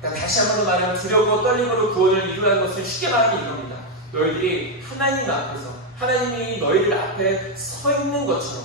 그러니까 다시 한 번 더 말하면 두렵고 떨림으로 구원을 이루라는 것은 쉽게 말하면 이겁니다. 너희들이 하나님 앞에서 하나님이 너희들 앞에 서 있는 것처럼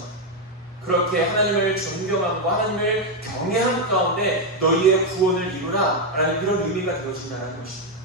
그렇게 하나님을 존경함과 하나님을 경외함 가운데 너희의 구원을 이루라 라는 그런 의미가 되어진다는 것입니다.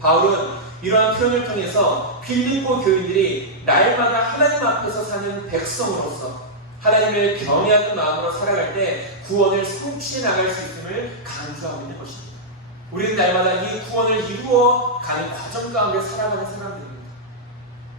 바울은 이러한 표현을 통해서 빌립보 교인들이 날마다 하나님 앞에서 사는 백성으로서 하나님을 경외하는 마음으로 살아갈 때 구원을 성취해 나갈 수 있음을 강조하고 있는 것입니다. 우리는 날마다 이 구원을 이루어가는 과정 가운데 살아가는 사람들입니다.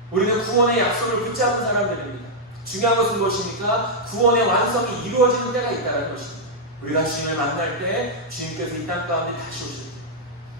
우리는 구원의 약속을 붙잡은 사람들입니다. 중요한 것은 무엇입니까? 구원의 완성이 이루어지는 때가 있다는 것입니다. 우리가 주님을 만날 때 주님께서 이 땅 가운데 다시 오실 때,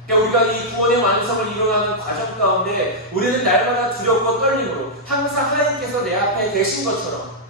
그러니까 우리가 이 구원의 완성을 이루어가는 과정 가운데 우리는 날마다 두렵고 떨림으로 항상 하나님께서 내 앞에 계신 것처럼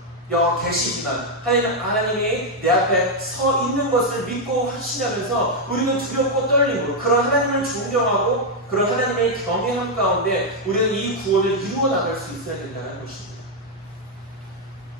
계시지만 하나님이 내 앞에 서 있는 것을 믿고 하시냐면서 우리는 두렵고 떨림으로 그런 하나님을 존경하고 그런 하나님의 경외함 가운데 우리는 이 구원을 이루어 나갈 수 있어야 된다는 것입니다.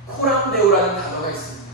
코람데오라는 단어가 있습니다.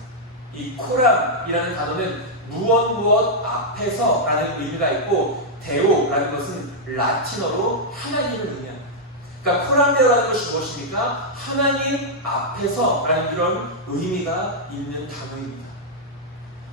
이 코람이라는 단어는 무엇 앞에서 라는 의미가 있고, 데오라는 것은 라틴어로 하나님을 의미합니다. 그러니까 코람데오라는 것이 무엇입니까? 하나님 앞에서 라는 그런 의미가 있는 단어입니다.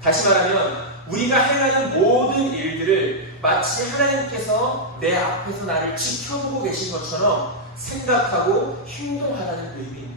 다시 말하면 우리가 행하는 모든 일들을 마치 하나님께서 내 앞에서 나를 지켜보고 계신 것처럼 생각하고 행동하라는 의미입니다.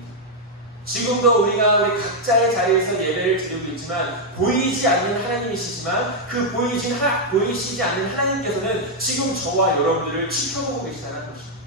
지금도 우리가 우리 각자의 자리에서 예배를 드리고 있지만 보이지 않는 하나님이시지만 그 보이시지 않는 하나님께서는 지금 저와 여러분들을 지켜보고 계시다는 것입니다.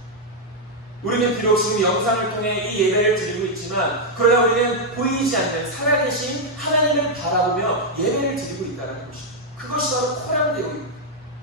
우리는 비록 지금 영상을 통해 이 예배를 드리고 있지만 그러나 우리는 보이지 않는 살아계신 하나님을 바라보며 예배를 드리고 있다는 것입니다. 그 그것이 바로 코람데오입니다.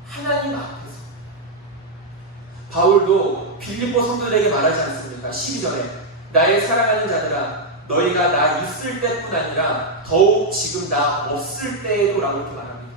하나님 앞에서. 바울도 빌립보 성도들에게 말하지 않습니까? 12절에 나의 사랑하는 자들아 너희가 나 있을 때뿐 아니라 더욱 지금 나 없을 때에도 라고 이렇게 말합니다.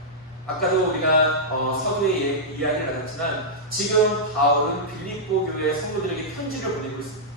아까도 우리가 서두에 이야기를 나눴지만 지금 바울은 빌립보 교회 성도들에게 편지를 보내고 있습니다.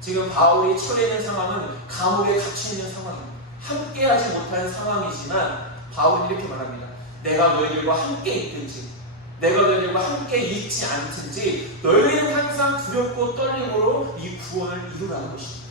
지금 바울이 처해 있는 상황은 감옥에 갇혀 있는 상황입니다. 함께하지 못한 상황이지만 바울은 이렇게 말합니다. 내가 너희들과 함께 있든지 내가 너희들과 함께 있지 않든지 너희는 항상 두렵고 떨림으로 이 구원을 이루라는 것입니다.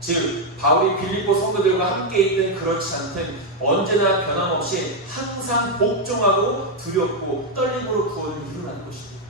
즉 바울이 빌립보 성도들과 함께 있든 그렇지 않든 언제나 변함없이 항상 복종하고 두렵고 떨림으로 구원을 이루라는 것입니다.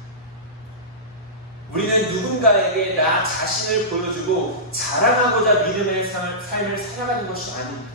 우리는 누군가에게 나 자신을 보여주고 자랑하고자 믿음의 삶을 살아가는 것이 아닙니다.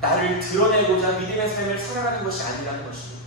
나를 드러내고자 믿음의 삶을 살아가는 것이 아니라는 것입니다.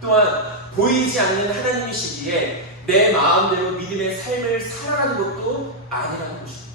또한 보이지 않는 하나님이시기에 내 마음대로 믿음의 삶을 살아가는 것도 아니라는 것입니다.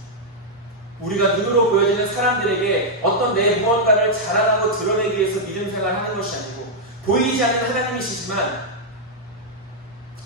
우리가 눈으로 보여지는 사람들에게 어떤 내 무언가를 자랑하고 드러내기 위해서 믿음 생활을 하는 것이 아니고 보이지 않는 하나님이시지만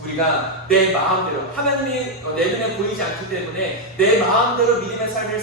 우리가 내 마음대로 하나님이 내 눈에 보이지 않기 때문에 내 마음대로 믿음의 삶을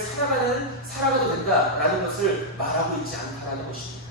살아가도 된다라는 것을 말하고 있지 않다라는 것입니다.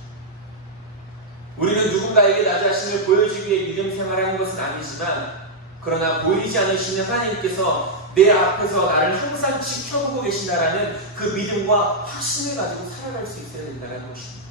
우리는 누군가에게 나 자신을 보여주기 위해 믿음 생활을 하는 것은 아니지만 그러나 보이지 않으시는 하나님께서 내 앞에서 나를 항상 지켜보고 계신다라는 그 믿음과 확신을 가지고 살아갈 수 있어야 된다는 것입니다.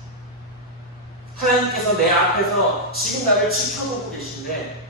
하나님께서 내 앞에서 지금 나를 지켜보고 계신데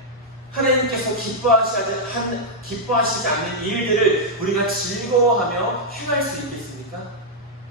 하나님께서 기뻐하시지 않는 일들을 우리가 즐거워하며 행할 수 있겠습니까?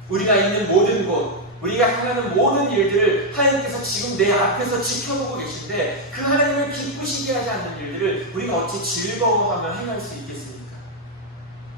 우리가 있는 모든 곳, 우리가 행하는 모든 일들을 하나님께서 지금 내 앞에서 지켜보고 계신데 그 하나님을 기쁘시게 하지 않는 일들을 우리가 어찌 즐거워하며 행할 수 있겠습니까?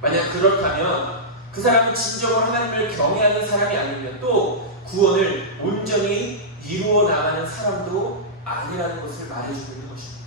만약 그렇다면 그 사람은 진정으로 하나님을 경외하는 사람이 아니면 또 구원을 온전히 이루어 나가는 사람도 아니라는 것을 말해주는 것입니다.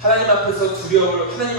하나님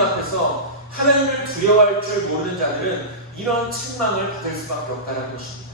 앞에서 하나님을 두려워할 줄 모르는 자들은 이런 책망을 받을 수밖에 없다는 것입니다.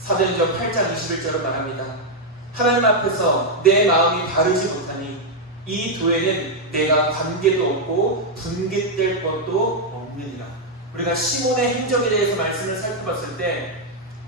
사도행전 8장 21절을 말합니다. 하나님 앞에서 내 마음이 바르지 못하니 이 도에는 내가 관계도 없고 분깃될 것도 없느니라. 우리가 시몬의 행적에 대해서 말씀을 살펴봤을 때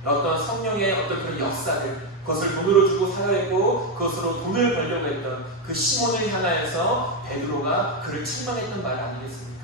어떤 성령의 어떤 그런 역사들 그것을 돈으로 주고 사려했고 그것으로 돈을 벌려고 했던 그 시몬을 향하여서 베드로가 그를 책망했던 말 아니겠습니까?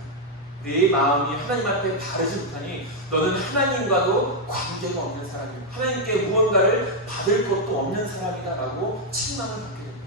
내 마음이 하나님 앞에 바르지 못하니 너는 하나님과도 관계가 없는 사람이고 하나님께 무언가를 받을 것도 없는 사람이다 라고 책망을 받게 됩니다.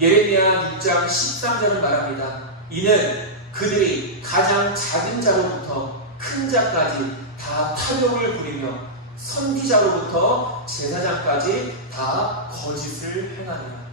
예레미야 6장 13절은 말합니다. 이는 그들이 가장 작은 자로부터 큰 자까지 다 탐욕을 부리며 선지자로부터 제사장까지 다 거짓을 행하느라.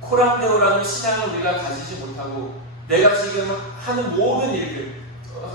코람데오라는 신앙을 우리가 가지지 못하고 내가 지금 하는 모든 일들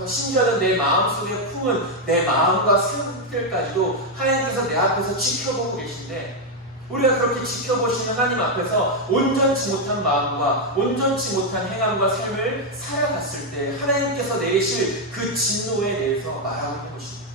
심지어는 내 마음속에 품은 내 마음과 생각들까지도 하나님께서 내 앞에서 지켜보고 계신데 우리가 그렇게 지켜보시는 하나님 앞에서 온전치 못한 마음과 온전치 못한 행함과 삶을 살아갔을 때 하나님께서 내리실 그 진노에 대해서 말하고 있는 것입니다.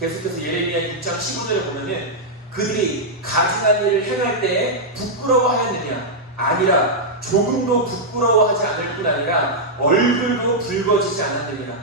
계속해서 예레미야 6장 15절에 보면은 그들이 가증한 일을 행할 때 부끄러워하였느냐 아니라 조금도 부끄러워하지 않을 뿐 아니라 얼굴도 붉어지지 않았느니라.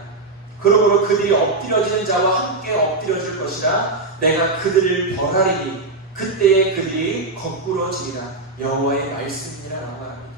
그러므로 그들이 엎드려지는 자와 함께 엎드려질 것이라. 내가 그들을 벌하리니 그때에 그들이 거꾸러지리라. 여호와의 말씀이니라 라고 말합니다.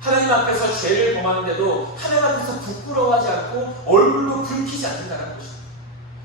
하나님 앞에서 죄를 범하는데도 하나님 앞에서 부끄러워하지 않고 얼굴도 붉히지 않는다는 것입니다.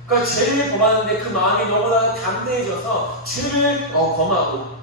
그러니까 죄를 범하는데 그 마음이 너무나 담대해져서 죄를 범하고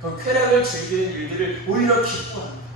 그 쾌락을 즐기는 일들을 오히려 기뻐합니다.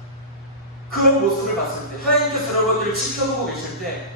그런 모습을 봤을 때 하나님께서 여러 것들을 지켜보고 계실 때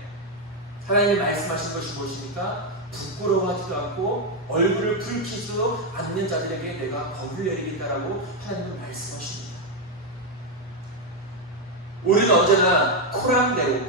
하나님이 말씀하신 것이 무엇입니까? 부끄러워하지도 않고 얼굴을 붉히지도 않는 자들에게 내가 법을 내리겠다라고 하나님은 말씀하십니다. 우리는 언제나 코람데오,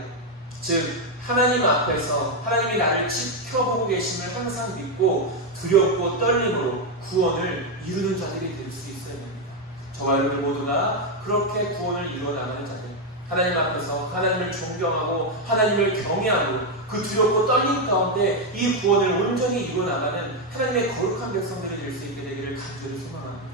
즉 하나님 앞에서 하나님이 나를 지켜보고 계심을 항상 믿고 두렵고 떨림으로 구원을 이루는 자들이 될 수 있어야 됩니다. 저와 여러분 모두가 그렇게 구원을 이루어 나가는 자들, 하나님 앞에서 하나님을 존경하고 하나님을 경외하고 그 두렵고 떨림 가운데 이 구원을 온전히 이루어 나가는 하나님의 거룩한 백성들이 될 수 있게 되기를 간절히 소망합니다.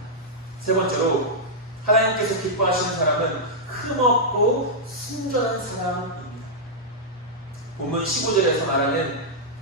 세 번째로, 하나님께서 기뻐하시는 사람은 흠없고 순전한 사람입니다. 본문 15절에서 말하는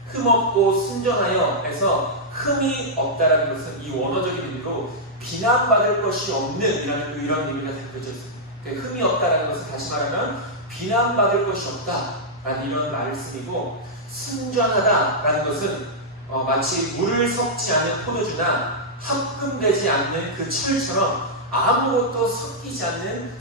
흠없고 순전하여에서 흠이 없다라는 것은 이 원어적인 의미로 비난받을 것이 없는 이런 의미가 담겨져 있습니다. 그러니까 흠이 없다라는 것은 다시 말하면 비난받을 것이 없다라는 이런 말씀이고, 순전하다라는 것은 마치 물을 섞지 않는 포도주나 합금되지 않는 그 철처럼 아무것도 섞이지 않는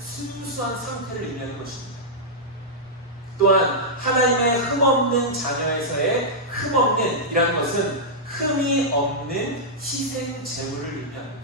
순수한 상태를 의미하는 것입니다. 또한 하나님의 흠없는 자녀에서의 흠없는 이라는 것은 흠이 없는 희생 제물을 의미합니다.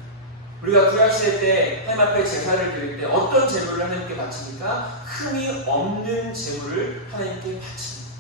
우리가 구약시대 때 하나님 앞에 제사를 드릴 때 어떤 제물을 하나님께 바칩니까? 흠이 없는 제물을 하나님께 바칩니다.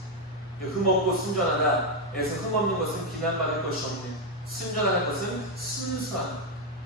흠없고 순전하다. 그래서 흠없는 것은 비난받을 것이 없는, 순전하는 것은 순수한,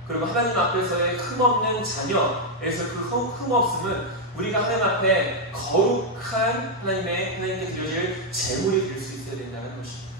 그리고 하나님 앞에서의 흠없는 자녀에서 그 흠없음은 우리가 하나님 앞에 거룩한 하나님께 드려질 제물이 될 수 있어야 된다는 것입니다.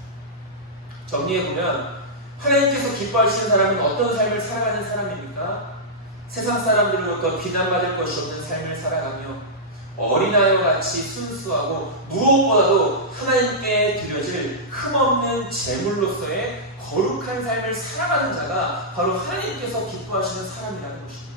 정리해보면 하나님께서 기뻐하시는 사람은 어떤 삶을 살아가는 사람입니까? 세상 사람들로부터 비난받을 것이 없는 삶을 살아가며 어린아이와 같이 순수하고 무엇보다도 하나님께 드려질 흠없는 제물로서의 거룩한 삶을 살아가는 자가 바로 하나님께서 기뻐하시는 사람이라는 것입니다.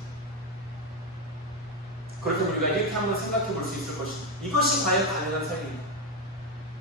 그렇다면 우리가 이렇게 한번 생각해 볼 수 있을 것입니다. 이것이 과연 가능한 삶입니다.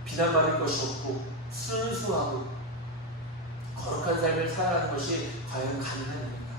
비난받을 것이 없고 순수하고 거룩한 삶을 살아가는 것이 과연 가능한 일인가?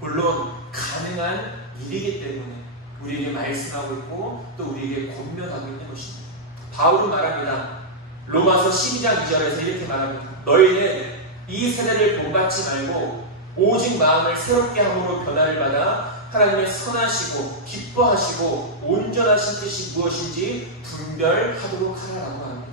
물론 가능한 일이기 때문에 우리에게 말씀하고 있고 또 우리에게 권면하고 있는 것입니다. 바울은 말합니다. 로마서 12장 2절에서 이렇게 말합니다. 너희는 이 세대를 본받지 말고 오직 마음을 새롭게 함으로 변화를 받아 하나님의 선하시고 기뻐하시고 온전하신 뜻이 무엇인지 분별하도록 하라고 합니다.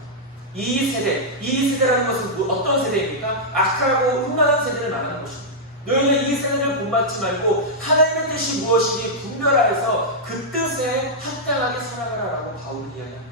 이 세대라는 것은 어떤 세대입니까? 악하고 음란한 세대를 말하는 것입니다. 너희는 이 세대를 본받지 말고 하나님의 뜻이 무엇인지 분별하여서 그 뜻에 합당하게 살아가라라고 바울은 이야기합니다.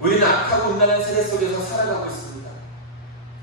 우리는 악하고 음란한 세대 속에서 살아가고 있습니다.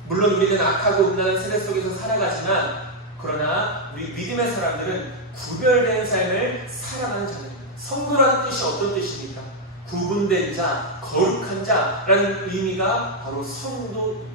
물론 우리는 악하고 음란한 세대 속에서 살아가지만 그러나 우리 믿음의 사람들은 구별된 삶을 살아가는 자들입니다. 성도라는 뜻이 어떤 뜻입니까? 구분된 자, 거룩한 자라는 의미가 바로 성도입니다.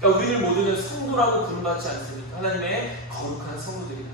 그러니까 우리를 모두는 성도라고 부름받지 않습니까? 하나님의 거룩한 성도들이다.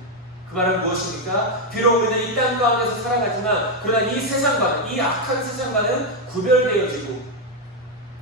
그 말은 무엇입니까? 비록 우리는 이 땅 가운데서 살아가지만 그러나 이 세상과는, 이 악한 세상과는 구별되어지고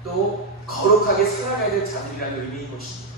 또 거룩하게 살아가야 될 자들이라는 의미인 것입니다.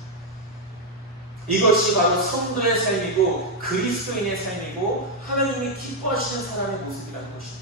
이것이 바로 성도의 삶이고 그리스도인의 삶이고 하나님이 기뻐하시는 사람의 모습이라는 것입니다.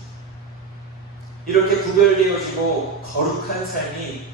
이렇게 구별되어지고 거룩한 삶이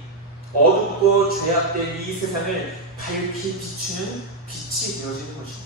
어둡고 죄악된 이 세상을 밝히 비추는 빛이 되어지는 것입니다.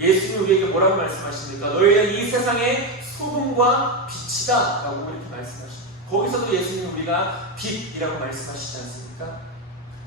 예수님이 우리에게 뭐라고 말씀하십니까? 너희는 이 세상의 소금과 빛이다 라고 이렇게 말씀하십니다. 거기서도 예수님은 우리가 빛이라고 말씀하시지 않습니까?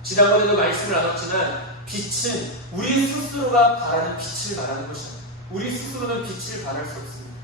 지난번에도 말씀을 나눴지만 빛은 우리 스스로가 바라는 빛을 말하는 것입니다. 우리 스스로는 빛을 바랄 수 없습니다.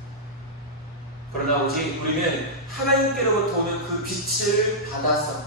그러나 오직 우리는 하나님께로부터 오는 그 빛을 받아서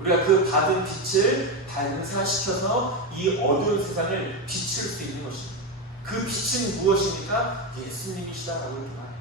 우리가 그 받은 빛을 반사시켜서 이 어두운 세상을 비출 수 있는 것입니다. 그 빛은 무엇입니까? 예수님이시다라고 이렇게 말합니다.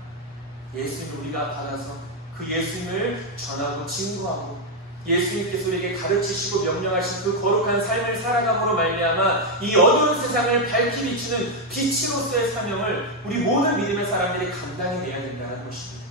예수님을 우리가 받아서 그 예수님을 전하고 증거하고 예수님께서 우리에게 가르치시고 명령하신 그 거룩한 삶을 살아감으로 말미암아 이 어두운 세상을 밝히 비추는 빛으로서의 사명을 우리 모든 믿음의 사람들이 감당해내야 된다는 것입니다.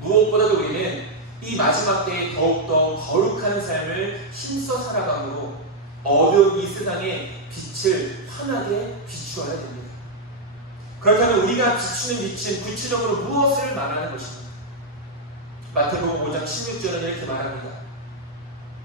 무엇보다도 우리는 이 마지막 때에 더욱더 거룩한 삶을 힘써 살아감으로 어두운 이 세상의 빛을 환하게 비추어야 됩니다. 그렇다면 우리가 비추는 빛은 구체적으로 무엇을 말하는 것입니까? 마태복음 5장 16절은 이렇게 말합니다.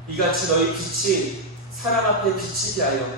이같이 너희 빛이 사람 앞에 비치게 하여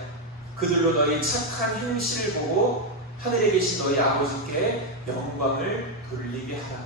그들로 너희 착한 행실을 보고 하늘에 계신 너희 아버지께 영광을 돌리게 하라.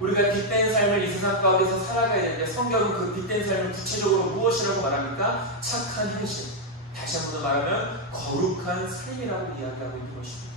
우리가 빛된 삶을 이 세상 가운데서 살아가야 되는데 성경은 그 빛된 삶을 구체적으로 무엇이라고 말합니까? 착한 행실. 다시 한번 말하면 거룩한 삶이라고 이야기하고 있는 것입니다.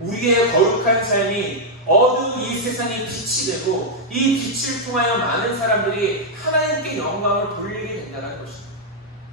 우리의 거룩한 삶이 어두운 이 세상의 빛이 되고 이 빛을 통하여 많은 사람들이 하나님께 영광을 돌리게 된다는 것입니다.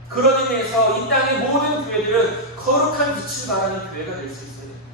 그런 의미에서 이 땅의 모든 교회들은 거룩한 빛을 말하는 교회가 될 수 있어야 됩니다.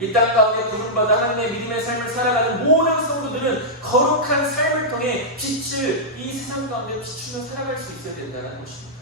이 땅 가운데 부름받아 하나님의 믿음의 삶을 살아가는 모든 성도들은 거룩한 삶을 통해 빛을 이 세상 가운데 비추며 살아갈 수 있어야 된다는 것입니다.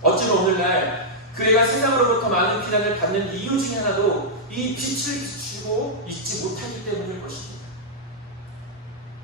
어찌나 오늘날 교회가 세상으로부터 많은 비난을 받는 이유 중에 하나도 이 빛을 비추고 있지 못하기 때문일 것입니다.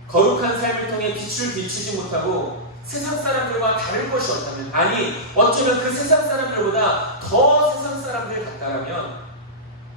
거룩한 삶을 통해 빛을 비추지 못하고 세상 사람들과 다를 것이 없다면, 아니 어쩌면 그 세상 사람들보다 더 세상 사람들 같다라면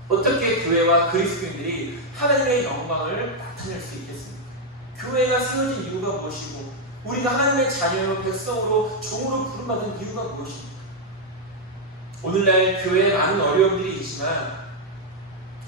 어떻게 교회와 그리스도인들이 하나님의 영광을 나타낼 수 있겠습니까? 교회가 세워진 이유가 무엇이고 우리가 하나님의 자녀요 백성으로 종으로 부름받은 이유가 무엇입니까? 오늘날 교회에 많은 어려움들이 있지만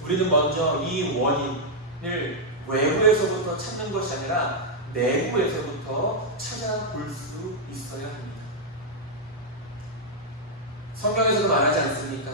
우리는 먼저 이 원인을 외부에서부터 찾는 것이 아니라 내부에서부터 찾아볼 수 있어야 합니다. 성경에서도 말하지 않습니까?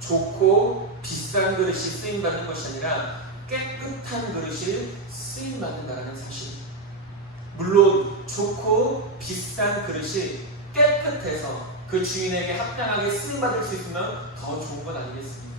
좋고 비싼 그릇이 쓰임받는 것이 아니라 깨끗한 그릇이 쓰임받는다는 사실. 물론 좋고 비싼 그릇이 깨끗해서 그 주인에게 합당하게 쓰임받을 수 있으면 더 좋은 건 아니겠습니까?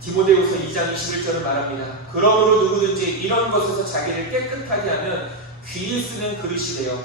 디모데후서 2장 21절을 말합니다. 그러므로 누구든지 이런 것에서 자기를 깨끗하게 하면 귀히 쓰는 그릇이 되어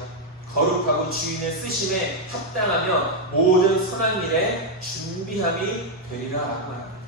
거룩하고 주인의 쓰심에 합당하며 모든 선한 일에 준비함이 되리라 라고 말합니다.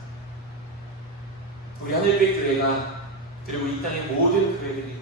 우리 하늘빛 교회가, 그리고 이 땅의 모든 교회들이,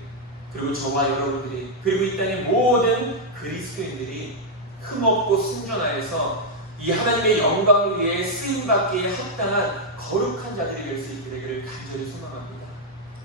그리고 저와 여러분들이, 그리고 이 땅의 모든 그리스도인들이 흠없고 순전하여서 이 하나님의 영광을 위해 쓰임받기에 합당한 거룩한 자들이 될 수 있게 되기를 간절히 소망합니다.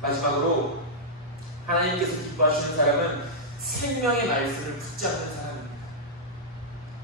마지막으로 하나님께서 기뻐하시는 사람은 생명의 말씀을 붙잡는 사람입니다.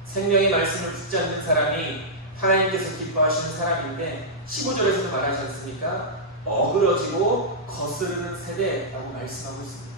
생명의 말씀을 붙잡는 사람이 하나님께서 기뻐하시는 사람인데 15절에서도 말하지 않습니까? 어그러지고 거스르는 세대라고 말씀하고 있습니다.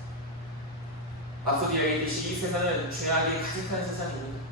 앞서도 이야기했듯이 이 세상은 죄악이 가득한 세상입니다.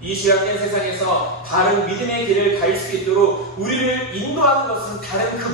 이 죄악된 세상에서 바른 믿음의 길을 갈 수 있도록 우리를 인도하는 것은 다른 그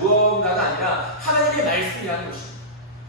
무언가가 아니라 하나님의 말씀이라는 것입니다.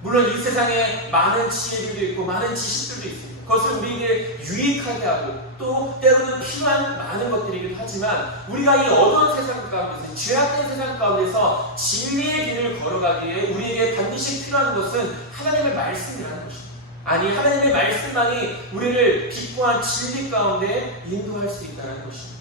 물론 이 세상에 많은 지혜들도 있고 많은 지식들도 있습니다. 그것을 우리에게 유익하게 하고 또 때로는 필요한 많은 것들이기도 하지만 우리가 이 어두운 세상 가운데서, 죄악된 세상 가운데서 진리의 길을 걸어가기 위해 우리에게 반드시 필요한 것은 하나님의 말씀이라는 것입니다. 아니, 하나님의 말씀만이 우리를 빛과 진리 가운데 인도할 수 있다는 것입니다.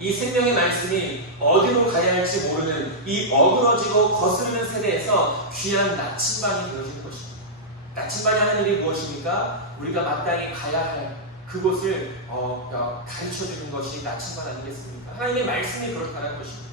이 생명의 말씀이 어디로 가야 할지 모르는 이 어그러지고 거스르는 세대에서 귀한 나침반이 되어진 것입니다. 나침반이 하는 일이 무엇입니까? 우리가 마땅히 가야 할 그곳을 가르쳐주는 것이 나침반 아니겠습니까? 하나님의 말씀이 그렇다는 것입니다.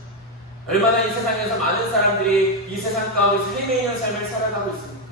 얼마나 이 세상에서 많은 사람들이 이 세상 가운데서 헤매이는 삶을 살아가고 있습니까?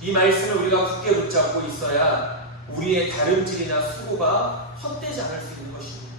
이 말씀을 우리가 굳게 붙잡고 있어야 우리의 다름질이나 수고가 헛되지 않을 수 있는 것입니다.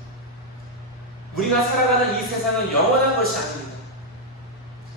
우리가 살아가는 이 세상은 영원한 것이 아닙니다.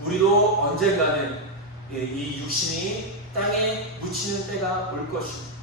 우리도 언젠가는 이 육신이 땅에 묻히는 때가 올 것입니다.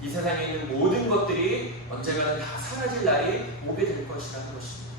이 세상에 있는 모든 것들이 언젠가는 다 사라질 날이 오게 될 것이라는 것입니다.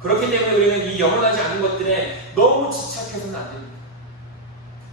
그렇기 때문에 우리는 이 영원하지 않은 것들에 너무 집착해서는 안 됩니다.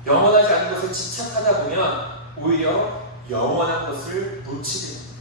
영원하지 않은 것을 집착하다 보면 오히려 영원한 것을 놓치게 됩니다.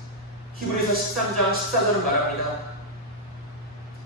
히브리서 13장 14절은 말합니다.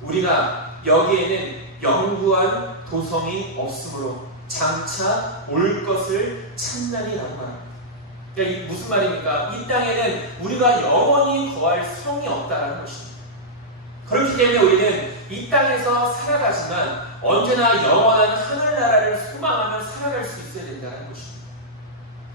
우리가 여기에는 영구한 도성이 없으므로 장차 올 것을 찾나니라고 말합니다. 그러니까 이 무슨 말입니까? 이 땅에는 우리가 영원히 거할 성이 없다는 것입니다. 그렇기 때문에 우리는 이 땅에서 살아가지만 언제나 영원한 하늘나라를 소망하며 살아갈 수 있어야 된다는 것입니다.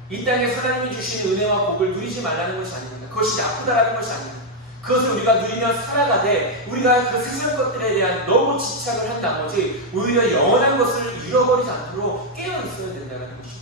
이 땅에서 하나님이 주신 은혜와 복을 누리지 말라는 것이 아닙니다. 그것이 나쁘다라는 것이 아닙니다. 그것을 우리가 누리며 살아가되 우리가 그 세상 것들에 대한 너무 집착을 한 나머지 오히려 영원한 것을 잃어버리지 않도록 깨어 있어야 된다는 것입니다.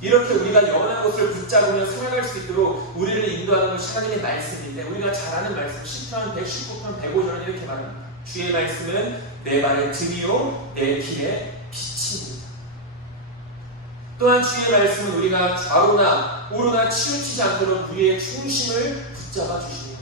이렇게 우리가 영원한 것을 붙잡으며 살아갈 수 있도록 우리를 인도하는 것이 하나님의 말씀인데, 우리가 잘 아는 말씀 10편, 119편, 105절은 이렇게 말합니다. 주의 말씀은 내 발의 등이요 내 길의 빛입니다. 또한 주의 말씀은 우리가 좌우나 우로나 치우치지 않도록 우리의 중심을 붙잡아 주시며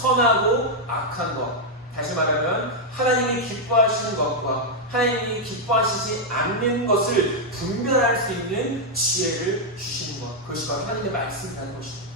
선하고 악한 것, 다시 말하면 하나님이 기뻐하시는 것과 하나님이 기뻐하시지 않는 것을 분별할 수 있는 지혜를 주시는 것, 그것이 바로 하나님의 말씀이라는 것입니다.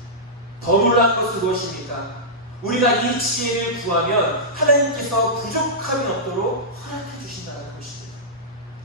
더 놀라운 것은 무엇입니까? 우리가 이 지혜를 구하면 하나님께서 부족함이 없도록 허락해 주신다는 것입니다.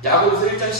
야고보서 1장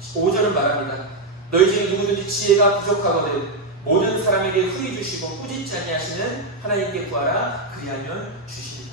15절은 말합니다. 너희 중에 누구든지 지혜가 부족하거든 모든 사람에게 후히 주시고 꾸짖지 아니하시는 하나님께 구하라 그리하면 주시리라.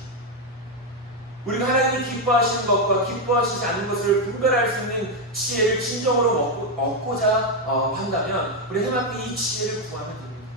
우리가 하나님이 기뻐하시는 것과 기뻐하시지 않는 것을 분별할 수 있는 지혜를 진정으로 얻고자 한다면 우리 해맑게 이 지혜를 구하면 됩니다.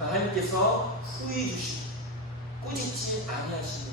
하나님께서 후히 주시고 꾸짖지 아니하시는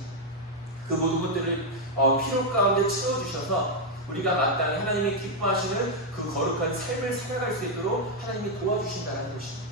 그 모든 것들을 필요 가운데 채워주셔서 우리가 마땅히 하나님이 기뻐하시는 그 거룩한 삶을 살아갈 수 있도록 하나님이 도와주신다는 것입니다.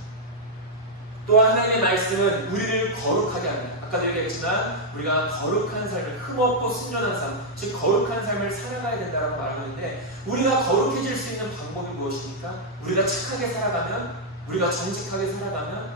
또한 하나님의 말씀은 우리를 거룩하게 합니다. 아까도 얘기했지만 우리가 거룩한 삶을, 흠없고 순전한 삶, 즉 거룩한 삶을 살아가야 된다고 말하는데 우리가 거룩해질 수 있는 방법이 무엇입니까? 우리가 착하게 살아가면, 우리가 정직하게 살아가면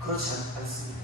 그렇지 않습니다.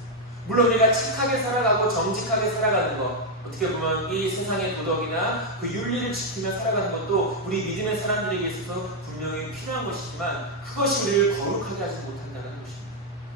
물론 우리가 착하게 살아가고 정직하게 살아가는 것, 어떻게 보면 이 세상의 도덕이나 그 윤리를 지키며 살아가는 것도 우리 믿음의 사람들에게 있어서 분명히 필요한 것이지만 그것이 우리를 거룩하게 하지 못한다는 것입니다.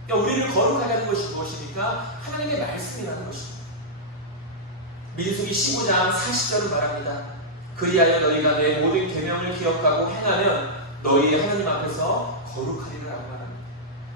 그러니까 우리를 거룩하게 하는 것이 무엇입니까? 하나님의 말씀이라는 것입니다. 민수기 15장 40절을 말합니다. 그리하여 너희가 내 모든 계명을 기억하고 행하면 너희 하나님 앞에서 거룩하리라 라고 말합니다.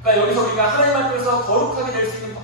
그러니까 여기서 우리가 하나님 앞에서 거룩하게 될 수 있는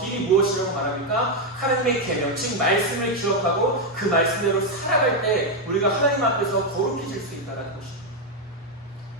길이 무엇이라고 말합니까? 하나님의 계명, 즉 말씀을 기억하고 그 말씀대로 살아갈 때 우리가 하나님 앞에서 거룩해질 수 있다는 것입니다.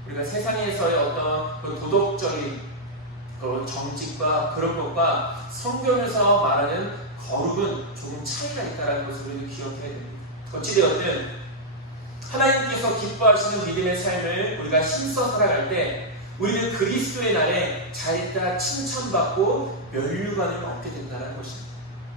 우리가 세상에서의 어떤 그 도덕적인 정직과 그런 것과 성경에서 말하는 거룩은 조금 차이가 있다는 것을 우리는 기억해야 됩니다. 어찌되었든 하나님께서 기뻐하시는 믿음의 삶을 우리가 힘써 살아갈 때 우리는 그리스도의 날에 자기가 칭찬받고 면류관을 얻게 된다는 것입니다.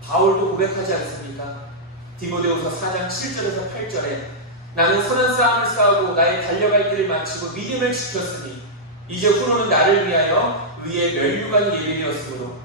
바울도 고백하지 않습니까? 디모데후서 4장 7절에서 8절에 나는 선한 싸움을 싸우고 나의 달려갈 길을 마치고 믿음을 지켰으니 이제 후로는 나를 위하여 의의 면류관이 예비되었으므로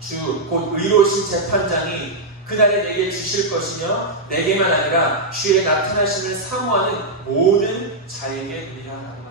주 곧 의로우신 재판장이 그날에 내게 주실 것이며 내게만 아니라 주의 나타나심을 사모하는 모든 자에게 누리라 라고 말합니다.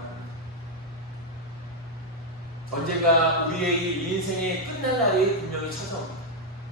언젠가 우리의 인생의 끝날 날이 분명히 찾아옵니다.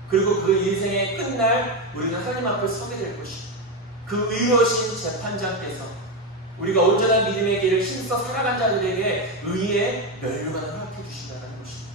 그리고 그 인생의 끝날 우리는 하나님 앞에 서게 될 것입니다. 그 의로우신 재판장께서 우리가 온전한 믿음의 길을 힘써 살아간 자들에게 의의 면류관을 허락해 주신다는 것입니다.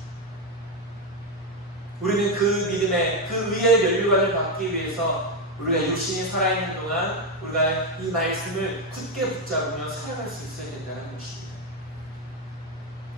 우리는 그 믿음의, 그 의의 면류관을 받기 위해서 우리가 육신이 살아있는 동안 우리가 이 말씀을 굳게 붙잡으며 살아갈 수 있어야 된다는 것입니다.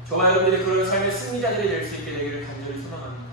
저와 여러분들이 그런 삶의 승리자들이 될 수 있게 되기를 간절히 소망합니다.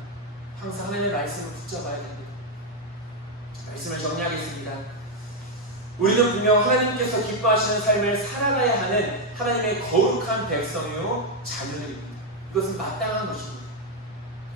항상 하나님의 말씀을 붙잡아야 됩니다. 말씀을 정리하겠습니다. 우리는 분명 하나님께서 기뻐하시는 삶을 살아가야 하는 하나님의 거룩한 백성이요 자녀들입니다. 이것은 마땅한 것입니다.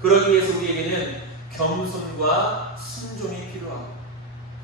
그러기 위해서 우리에게는 겸손과 순종이 필요하고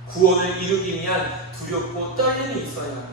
구원을 이루기 위한 두렵고 떨림이 있어야 합니다.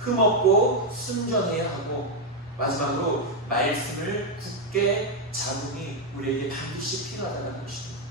흠없고 순전해야 하고 마지막으로 말씀을 굳게 잡음이 우리에게 반드시 필요하다는 것입니다.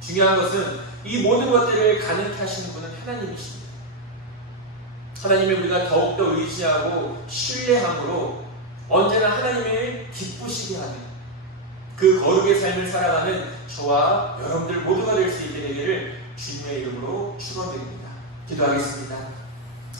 중요한 것은 이 모든 것들을 가능케 하시는 분은 하나님이십니다. 하나님을 우리가 더욱더 의지하고 신뢰함으로 언제나 하나님을 기쁘시게 하는 그 거룩의 삶을 살아가는 저와 여러분들 모두가 될 수 있게 되기를 주님의 이름으로 축원드립니다. 기도하겠습니다.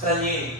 하나님,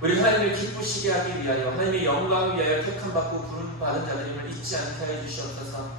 우리 하나님을 기쁘시게 하기 위하여 하나님의 영광을 위하여 택함받고 부름받은 자들임을 잊지 않게 하여 주시옵소서.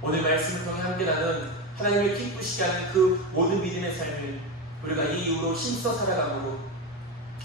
오늘 말씀을 통해 함께 나눈 하나님을 기쁘시게 하는 그 모든 믿음의 삶을 우리가 이 이후로 힘써 살아감으로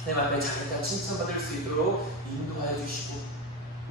하나님 앞에 자기가 칭찬받을 수 있도록 인도하여 주시고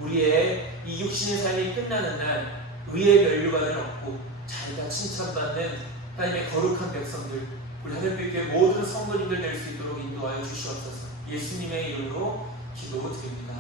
우리의 이 육신의 삶이 끝나는 날 의의 면류관을 얻고 자기가 칭찬받는 하나님의 거룩한 백성들 우리 하나님께 모든 성도님들 될 수 있도록 인도하여 주시옵소서. 예수님의 이름으로 기도드립니다.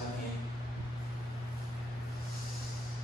아멘.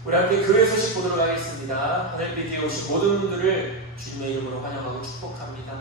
우리 함께 교회 소식 보도록 하겠습니다. 하나님께 오신 모든 분들을 주님의 이름으로 환영하고 축복합니다.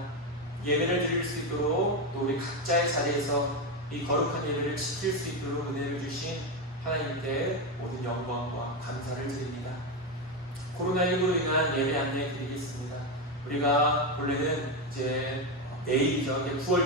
예배를 드릴 수 있도록 또 우리 각자의 자리에서 이 거룩한 예배를 지킬 수 있도록 은혜를 주신 하나님께 모든 영광과 감사를 드립니다. 코로나19로 인한 예배 안내 드리겠습니다. 우리가 원래는 이제 내일이죠. 9월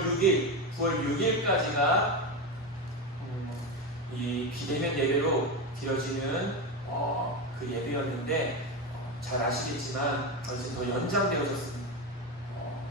6일까지가 이 비대면 예배로 드려지는 그 예배였는데 잘 아시겠지만 이제 더 연장되어졌습니다.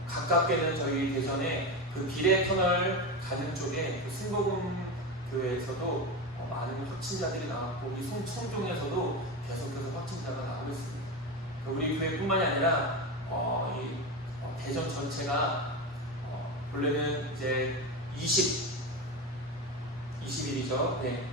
가깝게는 저희 대전에 그 비례터널 가는 쪽에 그 승복음 교회에서도 많은 확진자들이 나왔고 우리 송종에서도 계속해서 확진자가 나오고 있습니다. 우리 교회뿐만이 아니라 이 대전 전체가 원래는 이제 20일이죠. 네.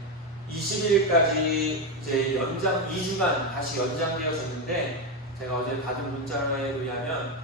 20일까지 이제 2주간 다시 연장되어졌는데 제가 어제 받은 문자에 의하면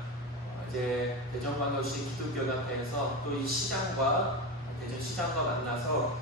이제 대전광역시 기독교연합회에서 또 이 시장과 대전시장과 만나서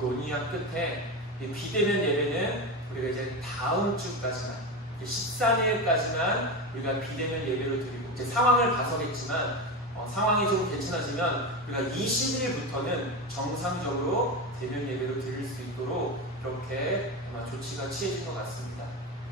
논의한 끝에 비대면 예배는 우리가 이제 다음 주까지만 13일까지만 우리가 비대면 예배로 드리고 이제 상황을 봐서겠지만 상황이 좀 괜찮아지면 우리가 20일부터는 정상적으로 대면 예배로 드릴 수 있도록 이렇게 아마 조치가 취해진 것 같습니다.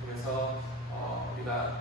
그래서 우리가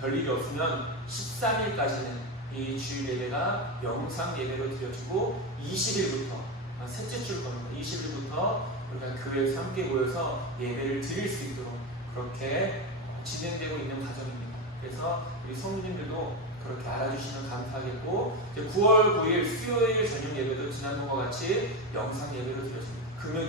별일이 없으면 13일까지는 이 주일 예배가 영상 예배로 드려지고 20일부터 셋째 줄 겁니다. 20일부터 우리가 교회에서 함께 모여서 예배를 드릴 수 있도록 그렇게 진행되고 있는 과정입니다. 그래서 우리 성도님들도 그렇게 알아주시면 감사하겠고 이제 9월 9일 수요일 저녁 예배도 지난번과 같이 영상 예배로 드려집니다. 금요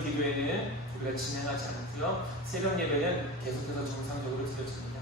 기도회는 우리가 진행하지 않고요. 새벽 예배는 계속해서 정상적으로 드려집니다.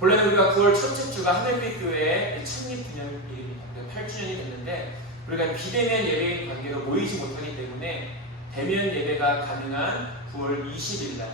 본래는 우리가 9월 첫째 주가 하늘빛 교회의 창립 기념일입니다. 8주년이 됐는데 우리가 비대면 예배인 관계로 모이지 못하기 때문에 대면 예배가 가능한 9월 20일 날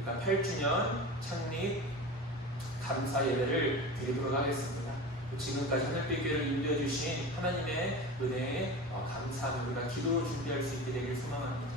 그러니까 8주년 창립 감사 예배를 드리도록 하겠습니다. 지금까지 하늘빛 교회를 인도해 주신 하나님의 은혜에 감사하며 우리가 기도로 준비할 수 있게 되길 소망합니다.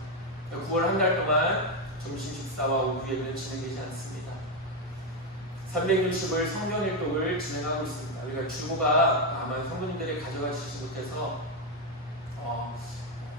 9월 한 달 동안 점심 식사와 오후 예배는 진행되지 않습니다. 360일 성경 일독을 진행하고 있습니다. 우리가 주보가 아마 성도님들이 가져가시지 못해서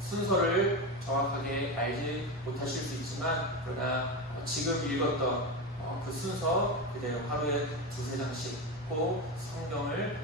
순서를 정확하게 알지 못하실 수 있지만 그러나 지금 읽었던 그 순서 그대로 하루에 2-3장씩 꼭 성경을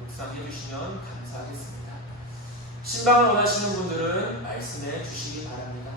묵상해 주시면 감사하겠습니다. 신방을 원하시는 분들은 말씀해 주시기 바랍니다.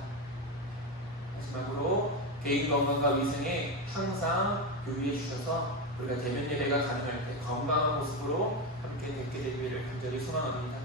마지막으로 개인 건강과 위생에 항상 유의해 주셔서 우리가 대면 예배가 가능할 때 건강한 모습으로 함께 뵙게 되기를 간절히 소망합니다.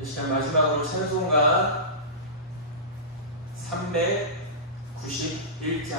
이 시간 마지막으로 찬송가 391장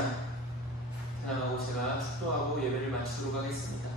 찬양하고 제가 축도하고 예배를 마치도록 하겠습니다.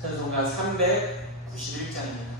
찬송가 391장입니다.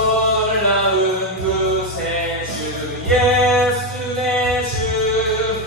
올라온 그새 주 예수 내 주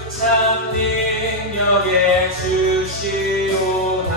참 능력의 주시오나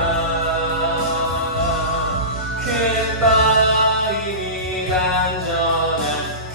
큰 바위니 안전한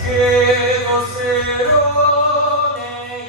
그곳으로 내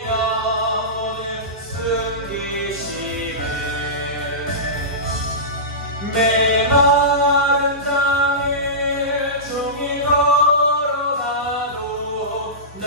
영혼을 숨기시네 메마른 땅을 종일 걸어가도 나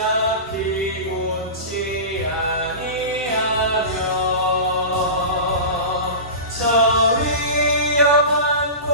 피곤치 아니하며 저 위험한 곳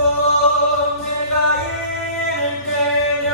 내가 이를 꿰며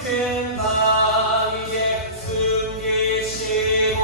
큰 바위에 숨기시고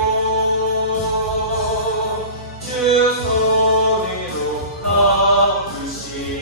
주 손으로 덮으시네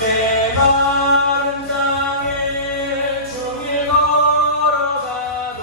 메마른 땅에 종일 걸어가도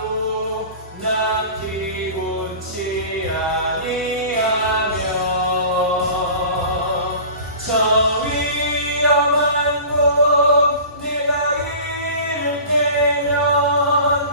나 피곤치 아니하며 저 위험한 곳 내가 이를 깨면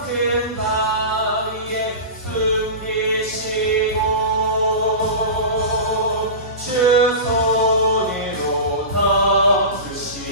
큰 바위에 숨기시고 주 손으로 덮으시네.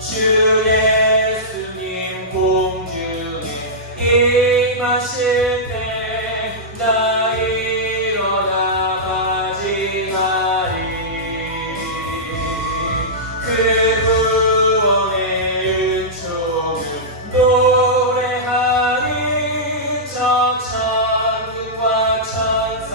주 예수님 공중에 임하실 때 나 일어나 맞이하리. 그 구원의 은총을 노래하리. 저 천군과 천사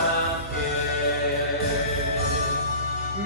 함께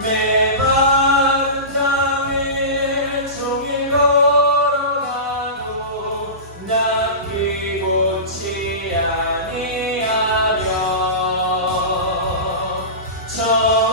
메마른 땅에 종일 걸어가도 나 피곤치 아니하며 저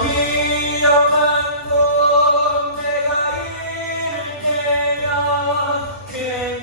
위험한 곳 내가 이를 깨면 큰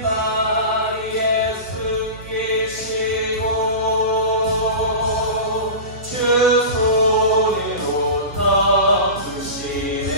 바위에 숨기시고 주 손으로 덮으시네.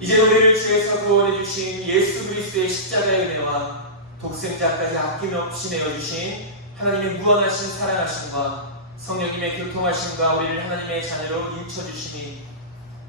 이제 우리를 주에서 구원해 주신 예수 그리스도의 십자가의 은혜와 독생자까지 아낌없이 내어주신 하나님의 무한하신 사랑하심과 성령님의 교통하심과 우리를 하나님의 자녀로 인쳐주시니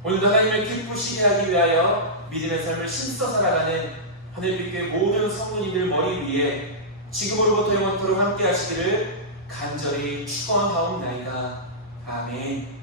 오늘도 하나님을 기쁘시게 하기 위하여 믿음의 삶을 힘써 살아가는 하늘빛교회 모든 성도님들 머리 위에 지금으로부터 영원토록 함께 하시기를 간절히 축원하옵나이다. 아멘.